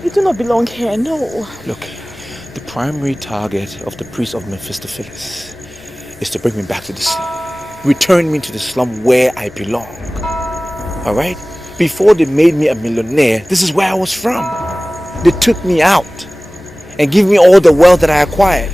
We do not belong here, no. Look, the primary target of the priest of Mephistopheles is to bring me back to the slum. Return me to the slum where I belong. Alright? Before they made me a millionaire, this is where I was from. They took me out and gave me all the wealth that I acquired.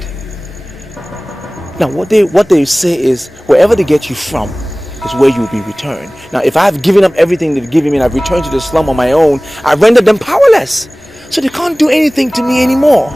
Now what they say is, wherever they get you from is where you will be returned. Now if I've given up everything they've given me and I've returned to the slum on my own, I've rendered them powerless. So they can't do anything to me anymore.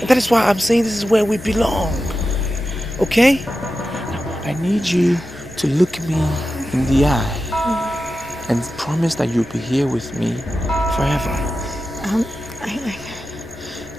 And that is why I'm saying this is where we belong. Okay? Now, I need you to look me in the eye and promise that you'll be here with me forever.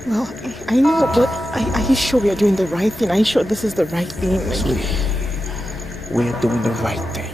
Well, I know, but are you sure we are doing the right thing? Are you sure this is the right thing? Sweetie, we are doing the right thing.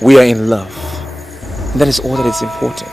We are in love. And that is all that is important.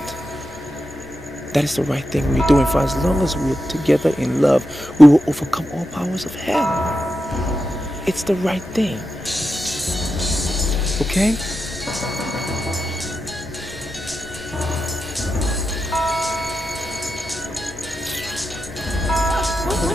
That is the right thing we're doing. For as long as we're together in love, we will overcome all powers of hell. It's the right thing. Okay?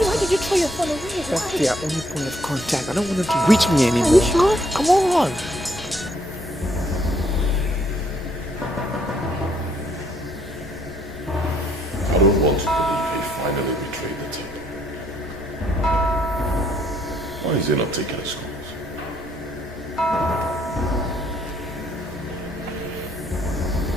Why did you throw your phone away? That's their only point of contact. I don't want them to reach me anymore. Are you sure? Come on. I don't want to believe he finally betrayed the temple. Why is he not taking his calls?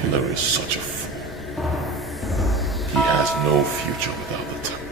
Hillary is such a fool. He has no future without the temple.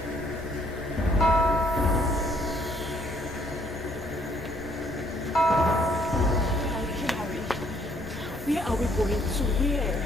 Where are we going to? Where?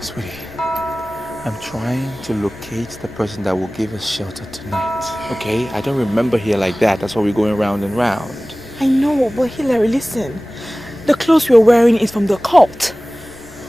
Sweetie, I'm trying to locate the person that will give us shelter tonight. Okay? I don't remember here like that. That's why we're going round and round. I know, but Hillary, listen. The clothes we're wearing is from the cult.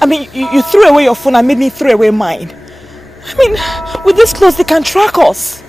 I mean, you threw away your phone and made me throw away mine. I mean, with these clothes, they can track us.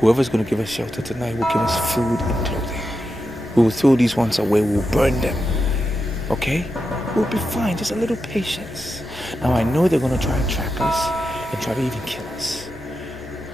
Whoever's going to give us shelter tonight will give us food and clothing. We will throw these ones away. We will burn them. Okay? We'll be fine. Just a little patience. Now, I know they're going to try and track us and try to even kill us.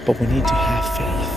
But we need to have faith.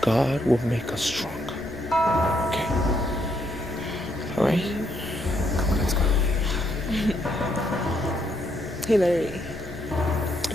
God will make us stronger. Okay? Alright? Come on, let's go. Hillary,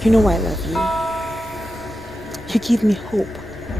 you know I love you. You give me hope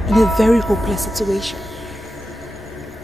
in a very hopeless situation.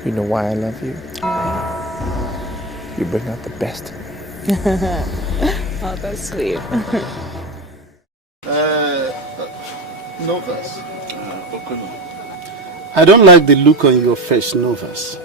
You know why I love you? You bring out the best in me. Oh, that's sweet. Novas. I don't like the look on your face, Novas.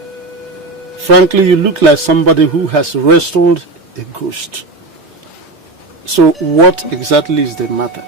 Frankly, you look like somebody who has wrestled a ghost. So what exactly is the matter?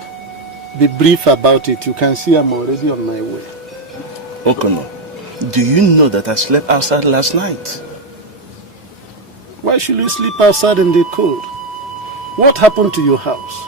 Be brief about it. You can see I'm already on my way. Okono, do you know that I slept outside last night? Why should you sleep outside in the cold? What happened to your house?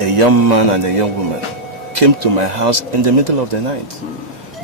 A young man and a young woman came to my house in the middle of the night.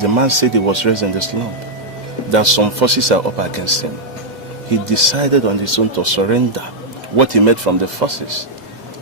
The man said he was raised in the slum, that some forces are up against him. He decided on his own to surrender what he made from the forces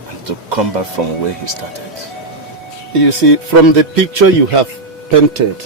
and to come back from where he started. You see, from the picture you have painted,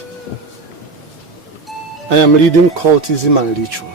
I am reading cultism and ritual.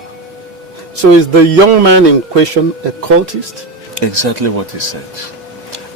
So is the young man in question a cultist? Exactly what he said.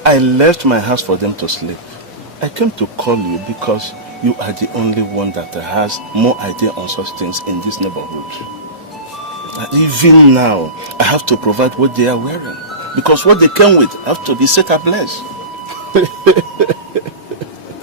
I left my house for them to sleep. I came to call you because you are the only one that has more idea on such things in this neighborhood. Even now, I have to provide what they are wearing, because what they came with have to be set ablaze.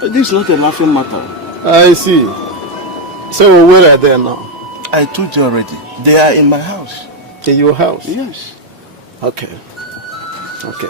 This is not a laughing matter. I see. So where are they now? I told you already. They are in my house. In your house? Yes. Okay. Okay.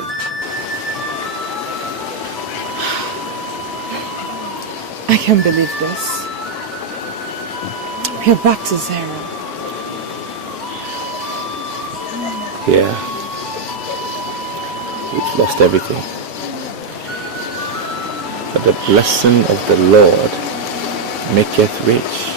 I can't believe this. We're back to zero. Yeah. We've lost everything. But the blessing of the Lord maketh rich,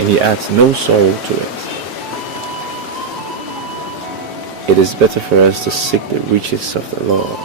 and he adds no sorrow to it. It is better for us to seek the riches of the Lord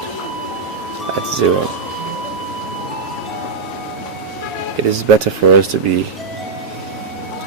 at zero. It is better for us to be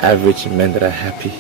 average men that are happy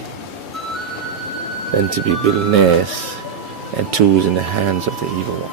than to be billionaires and tools in the hands of the evil one.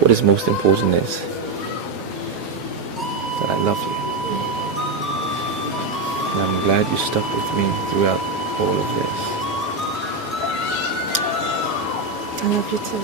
What is most important is that I love you. And I'm glad you stuck with me throughout all of this. I love you too.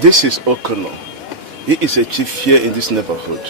This is Okono. He is a chief here in this neighborhood.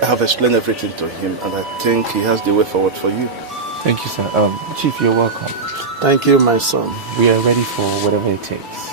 I have explained everything to him, and I think he has the way forward for you. Thank you, sir. Chief, you're welcome. Thank you, my son. We are ready for whatever it takes.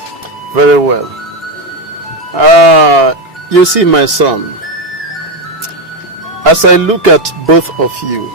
Very well. You see, my son, as I look at both of you,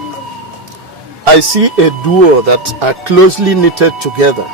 I see a duo that are closely knitted together,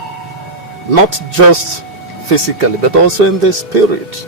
not just physically, but also in the spirit.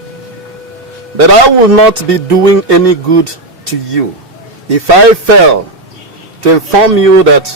But I will not be doing any good to you if I fail to inform you that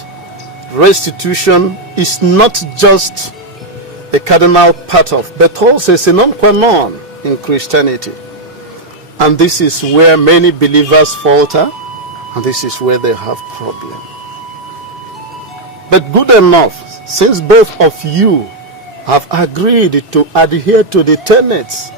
restitution is not just a cardinal part of, but also a sine qua non in Christianity. And this is where many believers falter, and this is where they have problems. But good enough, since both of you have agreed to adhere to the tenets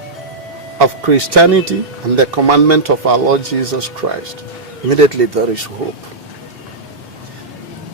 of Christianity and the commandment of our Lord Jesus Christ, immediately there is hope.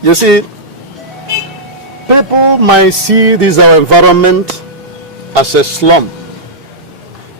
You see, people might see this our environment as a slum,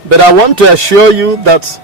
but I want to assure you that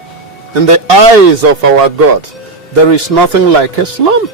in the eyes of our God, there is nothing like a slum.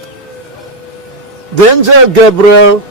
The angel Gabriel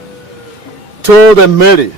told Mary,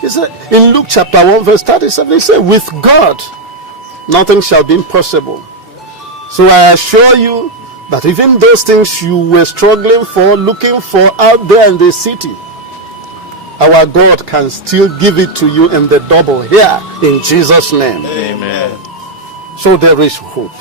he said, in Luke chapter 1 verse 37, he said, with God, nothing shall be impossible. So I assure you that even those things you were struggling for, looking for out there in the city, our God can still give it to you in the double here, in Jesus' name. Amen. So there is hope.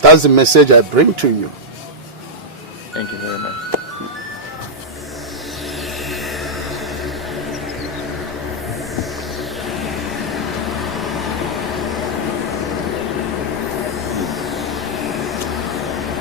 That's the message I bring to you. Thank you very much.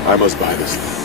I must buy this land.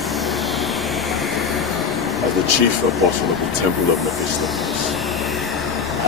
As the chief apostle of the temple of Mephistopheles,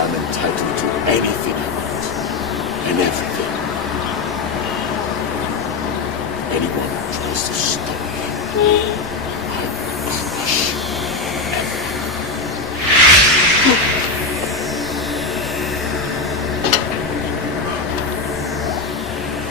I'm entitled to anything I want and everything. Anyone who tries to stop me, I crush forever.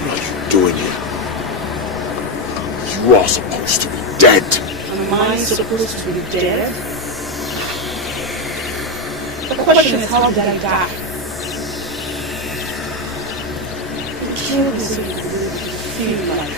What are you doing here? You are supposed to be dead. Am I supposed to be dead? The question is, how did I die? The truth is, you feel like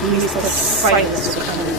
Mr. Silence was coming.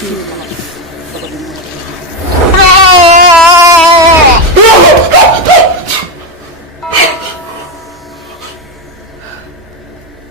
Feel like for the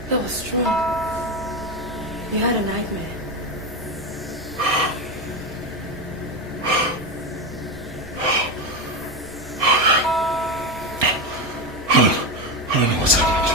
That was strong. You had a nightmare. I don't know what's happened.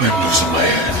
I'm losing my head.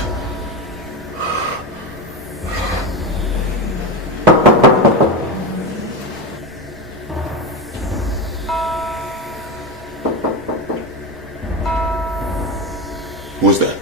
Who's that?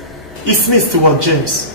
It's me, Stewart James.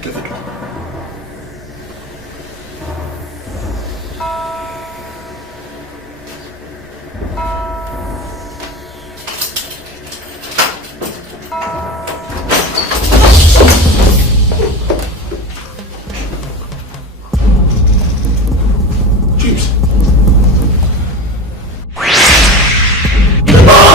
Get the door.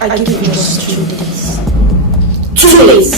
I give you just 2 days. 2 days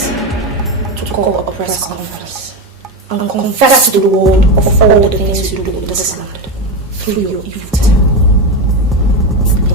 to call a press conference and confess to the world of all the things you do in this land through your evil.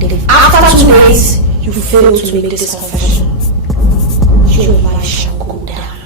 And if after 2 days you fail to make this confession, your life shall go down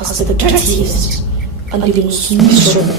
as the dirtiest and the most miserable,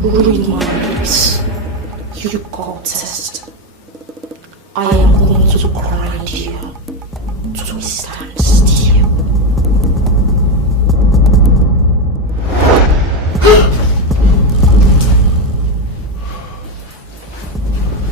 ruin my lips. You call test. I am going to grind you to a standstill.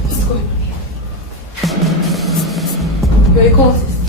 What's going on here? You're a cultist.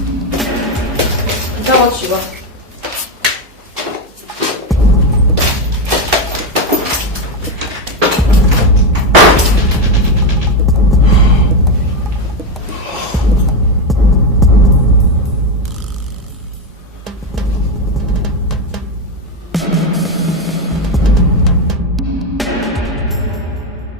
Is that what you are?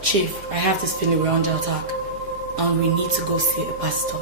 Chief, I have this feeling we're under attack and we need to go see a pastor.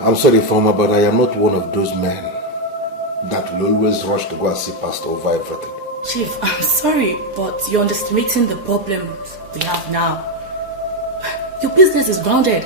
I'm sorry, Farmer, but I am not one of those men that will always rush to go and see pastor over everything. Chief, I'm sorry, but you're underestimating the problems we have now. Your business is grounded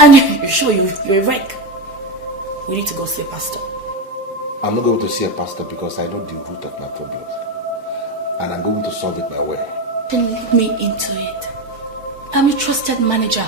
and you're sure you're a wreck. We need to go see a pastor. I'm not going to see a pastor because I know the root of my problems. And I'm going to solve it my way. Then lead me into it. I'm a trusted manager.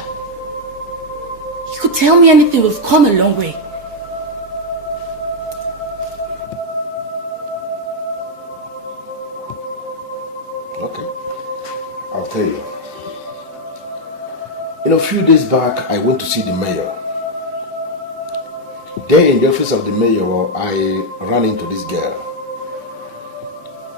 You could tell me anything, we've come a long way. Okay. I'll tell you. A few days back, I went to see the mayor. There in the office of the mayor, I ran into this girl.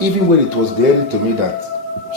Even when it was glaring to me that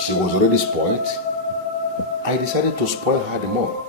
she was already spoiled, I decided to spoil her the more.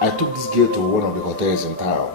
I took this girl to one of the hotels in town.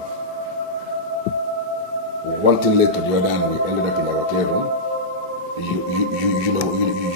One thing led to the other and we ended up in a hotel room.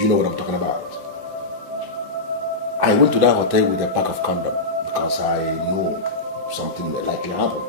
You know what I'm talking about. I went to that hotel with a pack of condom because I knew something that likely happened.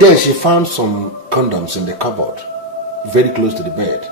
Then she found some condoms in the cupboard, very close to the bed.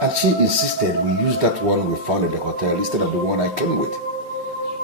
And she insisted we use that one we found in the hotel instead of the one I came with.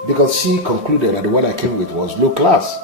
Because she concluded that the one I came with was low class.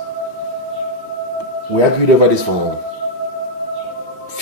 We argued over this for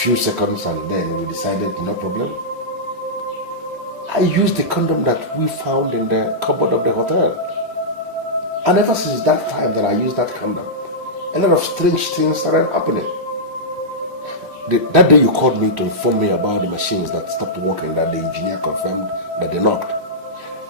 few seconds and then we decided no problem. I used the condom that we found in the cupboard of the hotel. And ever since that time that I used that condom, a lot of strange things started happening. That day you called me to inform me about the machines that stopped working, that the engineer confirmed that they knocked.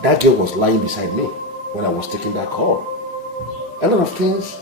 That girl was lying beside me when I was taking that call. A lot of things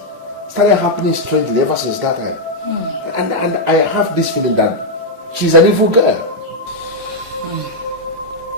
started happening strangely ever since that time. And I have this feeling that she's an evil girl.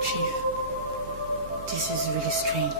Chief, this is really strange.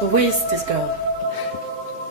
But where is this girl?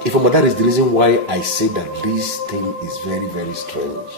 That is the reason why I say that this thing is very, very strange.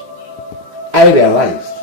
I realized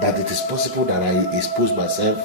that it is possible that I exposed myself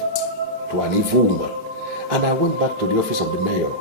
to an evil woman. And I went back to the office of the mayor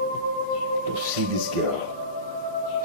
to see this girl,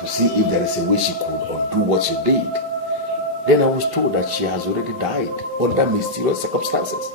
to see if there is a way she could undo what she did. Then I was told that she has already died under mysterious circumstances.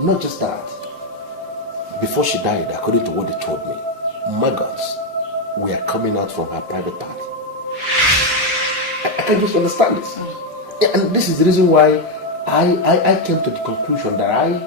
Not just that. Before she died, according to what they told me, maggots were coming out from her private part. I can just understand this. Yeah, and this is the reason why I came to the conclusion that I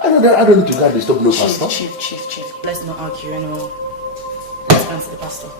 don't need to go and disturb no pastor. Chief, let's not argue anymore. Let's answer the pastor.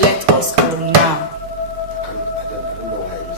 Let us go now.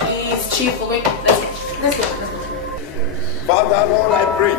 Please, Chief, we're going. Let's go. Father, Lord, I pray,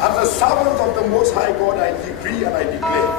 as a servant of the Most High God, I decree and I declare,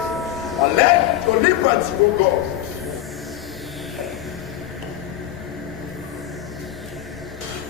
and let your liberty, O God.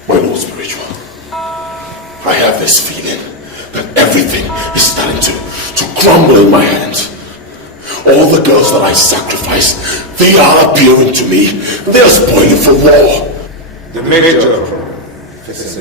My Lord Spiritual, I have this feeling that everything is starting to crumble in my hands. All the girls that I sacrificed, they are appearing to me. They are spoiling for war. The major is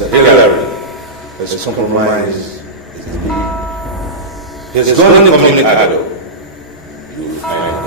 a Hillary. His compromise is the He's going to Ini Edo. You will find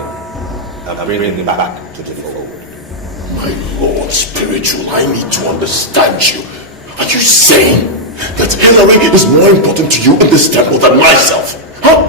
him and bring him back to the fold. My Lord Spiritual, I need to understand you. Are you saying that Hillary is more important to you in this temple than myself? Huh?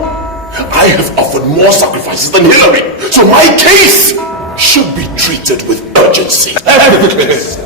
I have offered more sacrifices than Hillary, so my case should be treated with urgency. Every case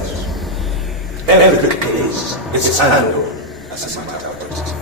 is handled as a matter of urgency.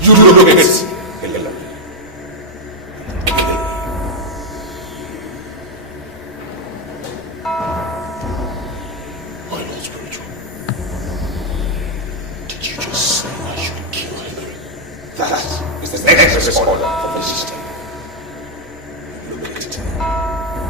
You look at Hillary. My Lord Spiritual, did you just say I should kill Hillary? That is the next order of the system. Look at it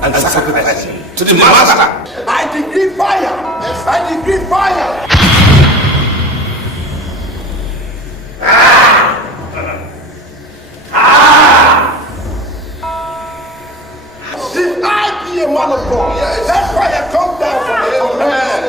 and sacrifice him to the master. I decree fire! I decree fire! If I be a man of God, let fire come down from heaven.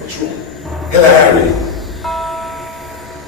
What's wrong?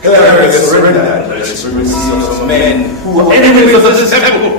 Hillary has surrendered to the supremacy of some men who are enemies of this temple.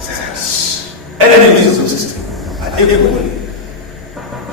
Yes. Enemies of the system are equally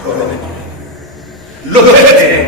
your enemy. Look at him.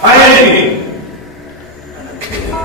Find him. And kill him.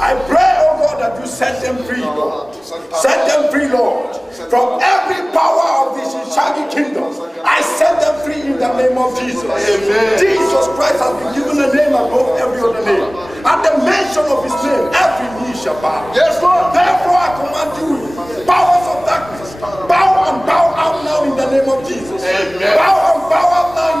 I pray, oh God, that you set them free, Lord. Set them free, Lord. From every power of this shaggy kingdom, I set them free in the name of Jesus. Amen. Jesus Christ has been given a name above every other name. At the mention of his name, every knee shall bow. Yes, Lord. Therefore, I command you, powers of darkness, bow and bow out now in the name of Jesus. Amen. Bow and bow out now in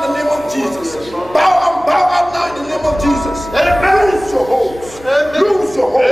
the name of Jesus. Bow and bow out now in the name of Jesus. Lose your hopes. Lose your hopes.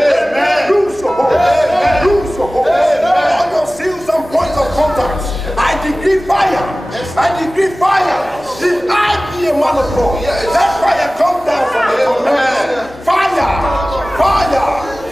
Lose your hopes. Lose your hopes. All your seals and points of contact, I decree fire. I decree fire. If I be a man of God, let fire come down from heaven. Fire. Fire.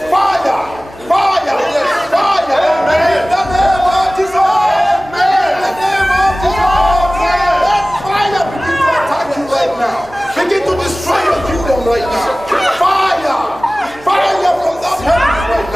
Fire. Fire. Fire. In the name of Jesus. In the name of Jesus. Let fire begin to attack you right now. Begin to destroy your kingdom right now. Fire. Fire from that heaven right now.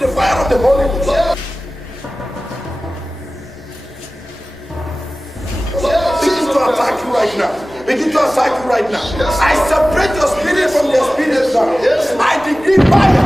with the fire of the Holy Ghost. Begin to attack you right now. Begin to attack you right now. I separate your spirit from their spirit now. I decree fire.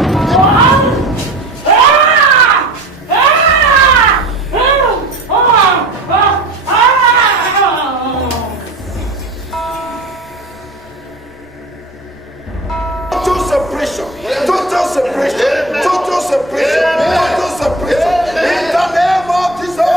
Total separation. Total separation. Total separation. Total separation. In the name of Jesus.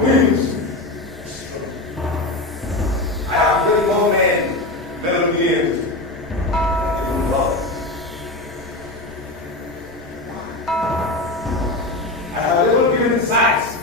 Please. I have very more men. Let them be in. I have little given size.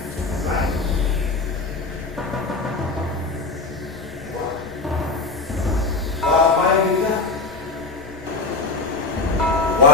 Why?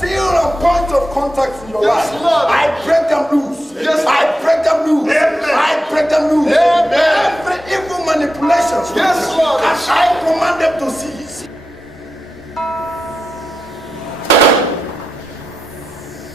Seal a point of contact in your life. Lord. I break them loose. Yes, I break them loose. Amen. I break them loose. Amen. Every evil manipulation. Yes, Lord. And I command them to cease.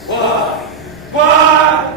Why? Why?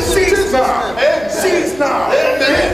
Cease now. Cease now. In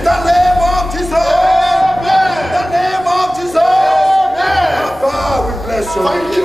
the name of Jesus. In the name of Jesus. God, we bless you. Thank you.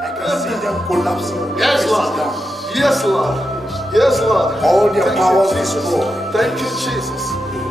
I can see them collapsing. Yes, Lord. Yes, Lord. Yes, Lord. All their powers destroyed. Thank you, Jesus.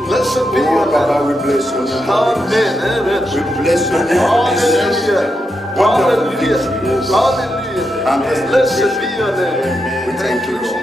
Blessed be your name. We bless your name. Amen. Amen. We bless your name. Hallelujah. Hallelujah. Hallelujah. Amen. Blessed be your name. We thank you, Lord.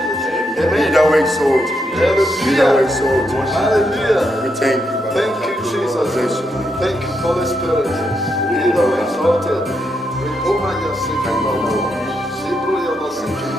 Amen. Be thou exalted. Be thou exalted. Hallelujah. We thank you. Thank you, Jesus. Thank you, Holy Spirit. Be thou exalted. Recover your second, Lord. Sibro your second,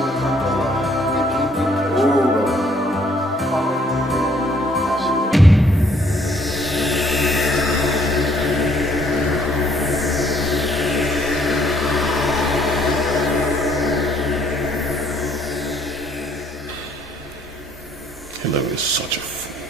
Hillary is such a fool.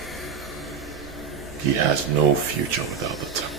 He has no future without the temple.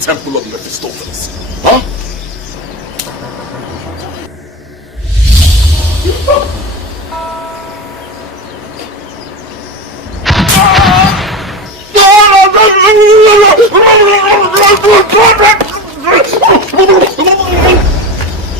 Temple of Mephistopheles. Huh?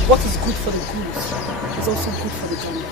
What is good for the goose is also good for the gander.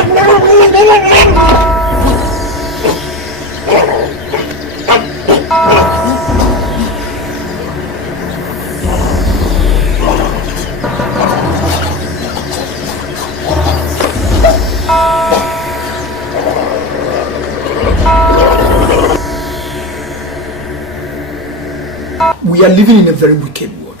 We are living in a very wicked world.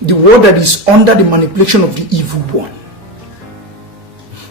The world that is under the manipulation of the evil one.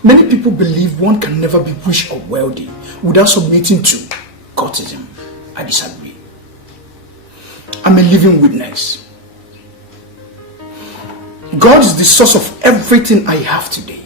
Many people believe one can never be rich or wealthy without submitting to cultism. I disagree. I'm a living witness. God is the source of everything I have today.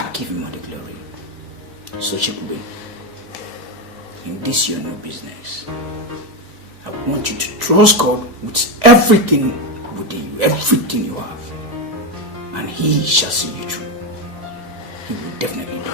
I give him all the glory. So Chikube, in this you're no business. I want you to trust God with everything within you, everything you have. And he shall see you through. He will definitely do.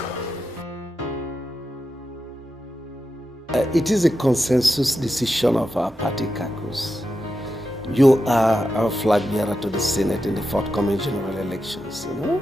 It is a consensus decision of our party caucus. You are our flag bearer to the Senate in the forthcoming general elections, you know?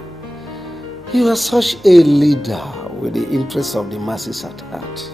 You are such a leader with the interests of the masses at heart.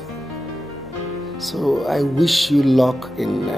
So I wish you luck in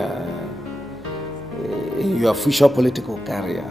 your future political career.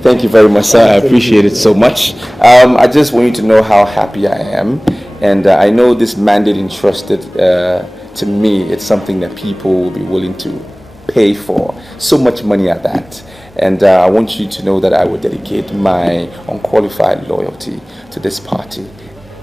Thank you very much, sir. I appreciate it so much. I just want you to know how happy I am. And I know this mandate entrusted to me, it's something that people will be willing to pay for. So much money at that. And I want you to know that I will dedicate my unqualified loyalty to this party.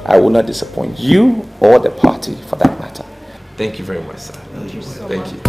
I will not disappoint you or the party for that matter. Thank you very much, sir. Thank you. Thank you.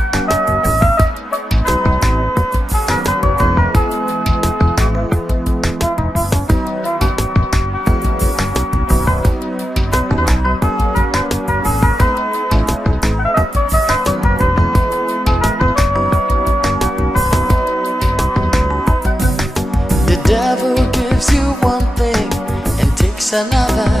The devil gives you one thing and takes another.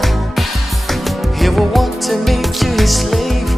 He will want to make you his slave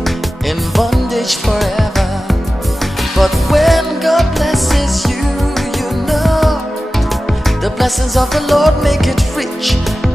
in bondage forever. But when God blesses you, you know the blessings of the Lord make it rich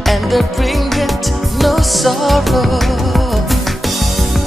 and they bring it no sorrow.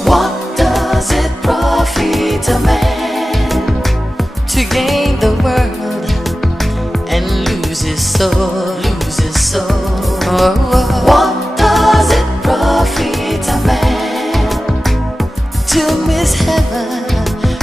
What does it profit a man to gain the world and lose his soul? Lose his soul. What does it profit a man to miss heaven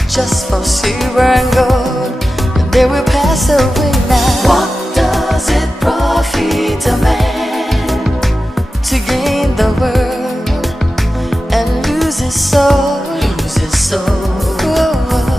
just for silver and gold? And they will pass away now. What does it profit a man to gain the world and lose his soul? Lose his soul.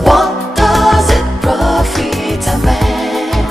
What does it profit a man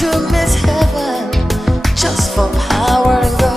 to miss heaven just for power and gold?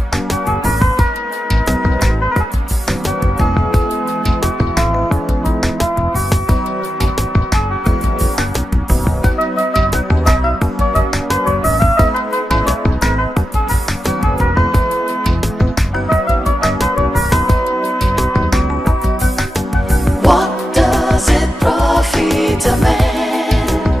What does it profit a man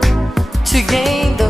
to gain the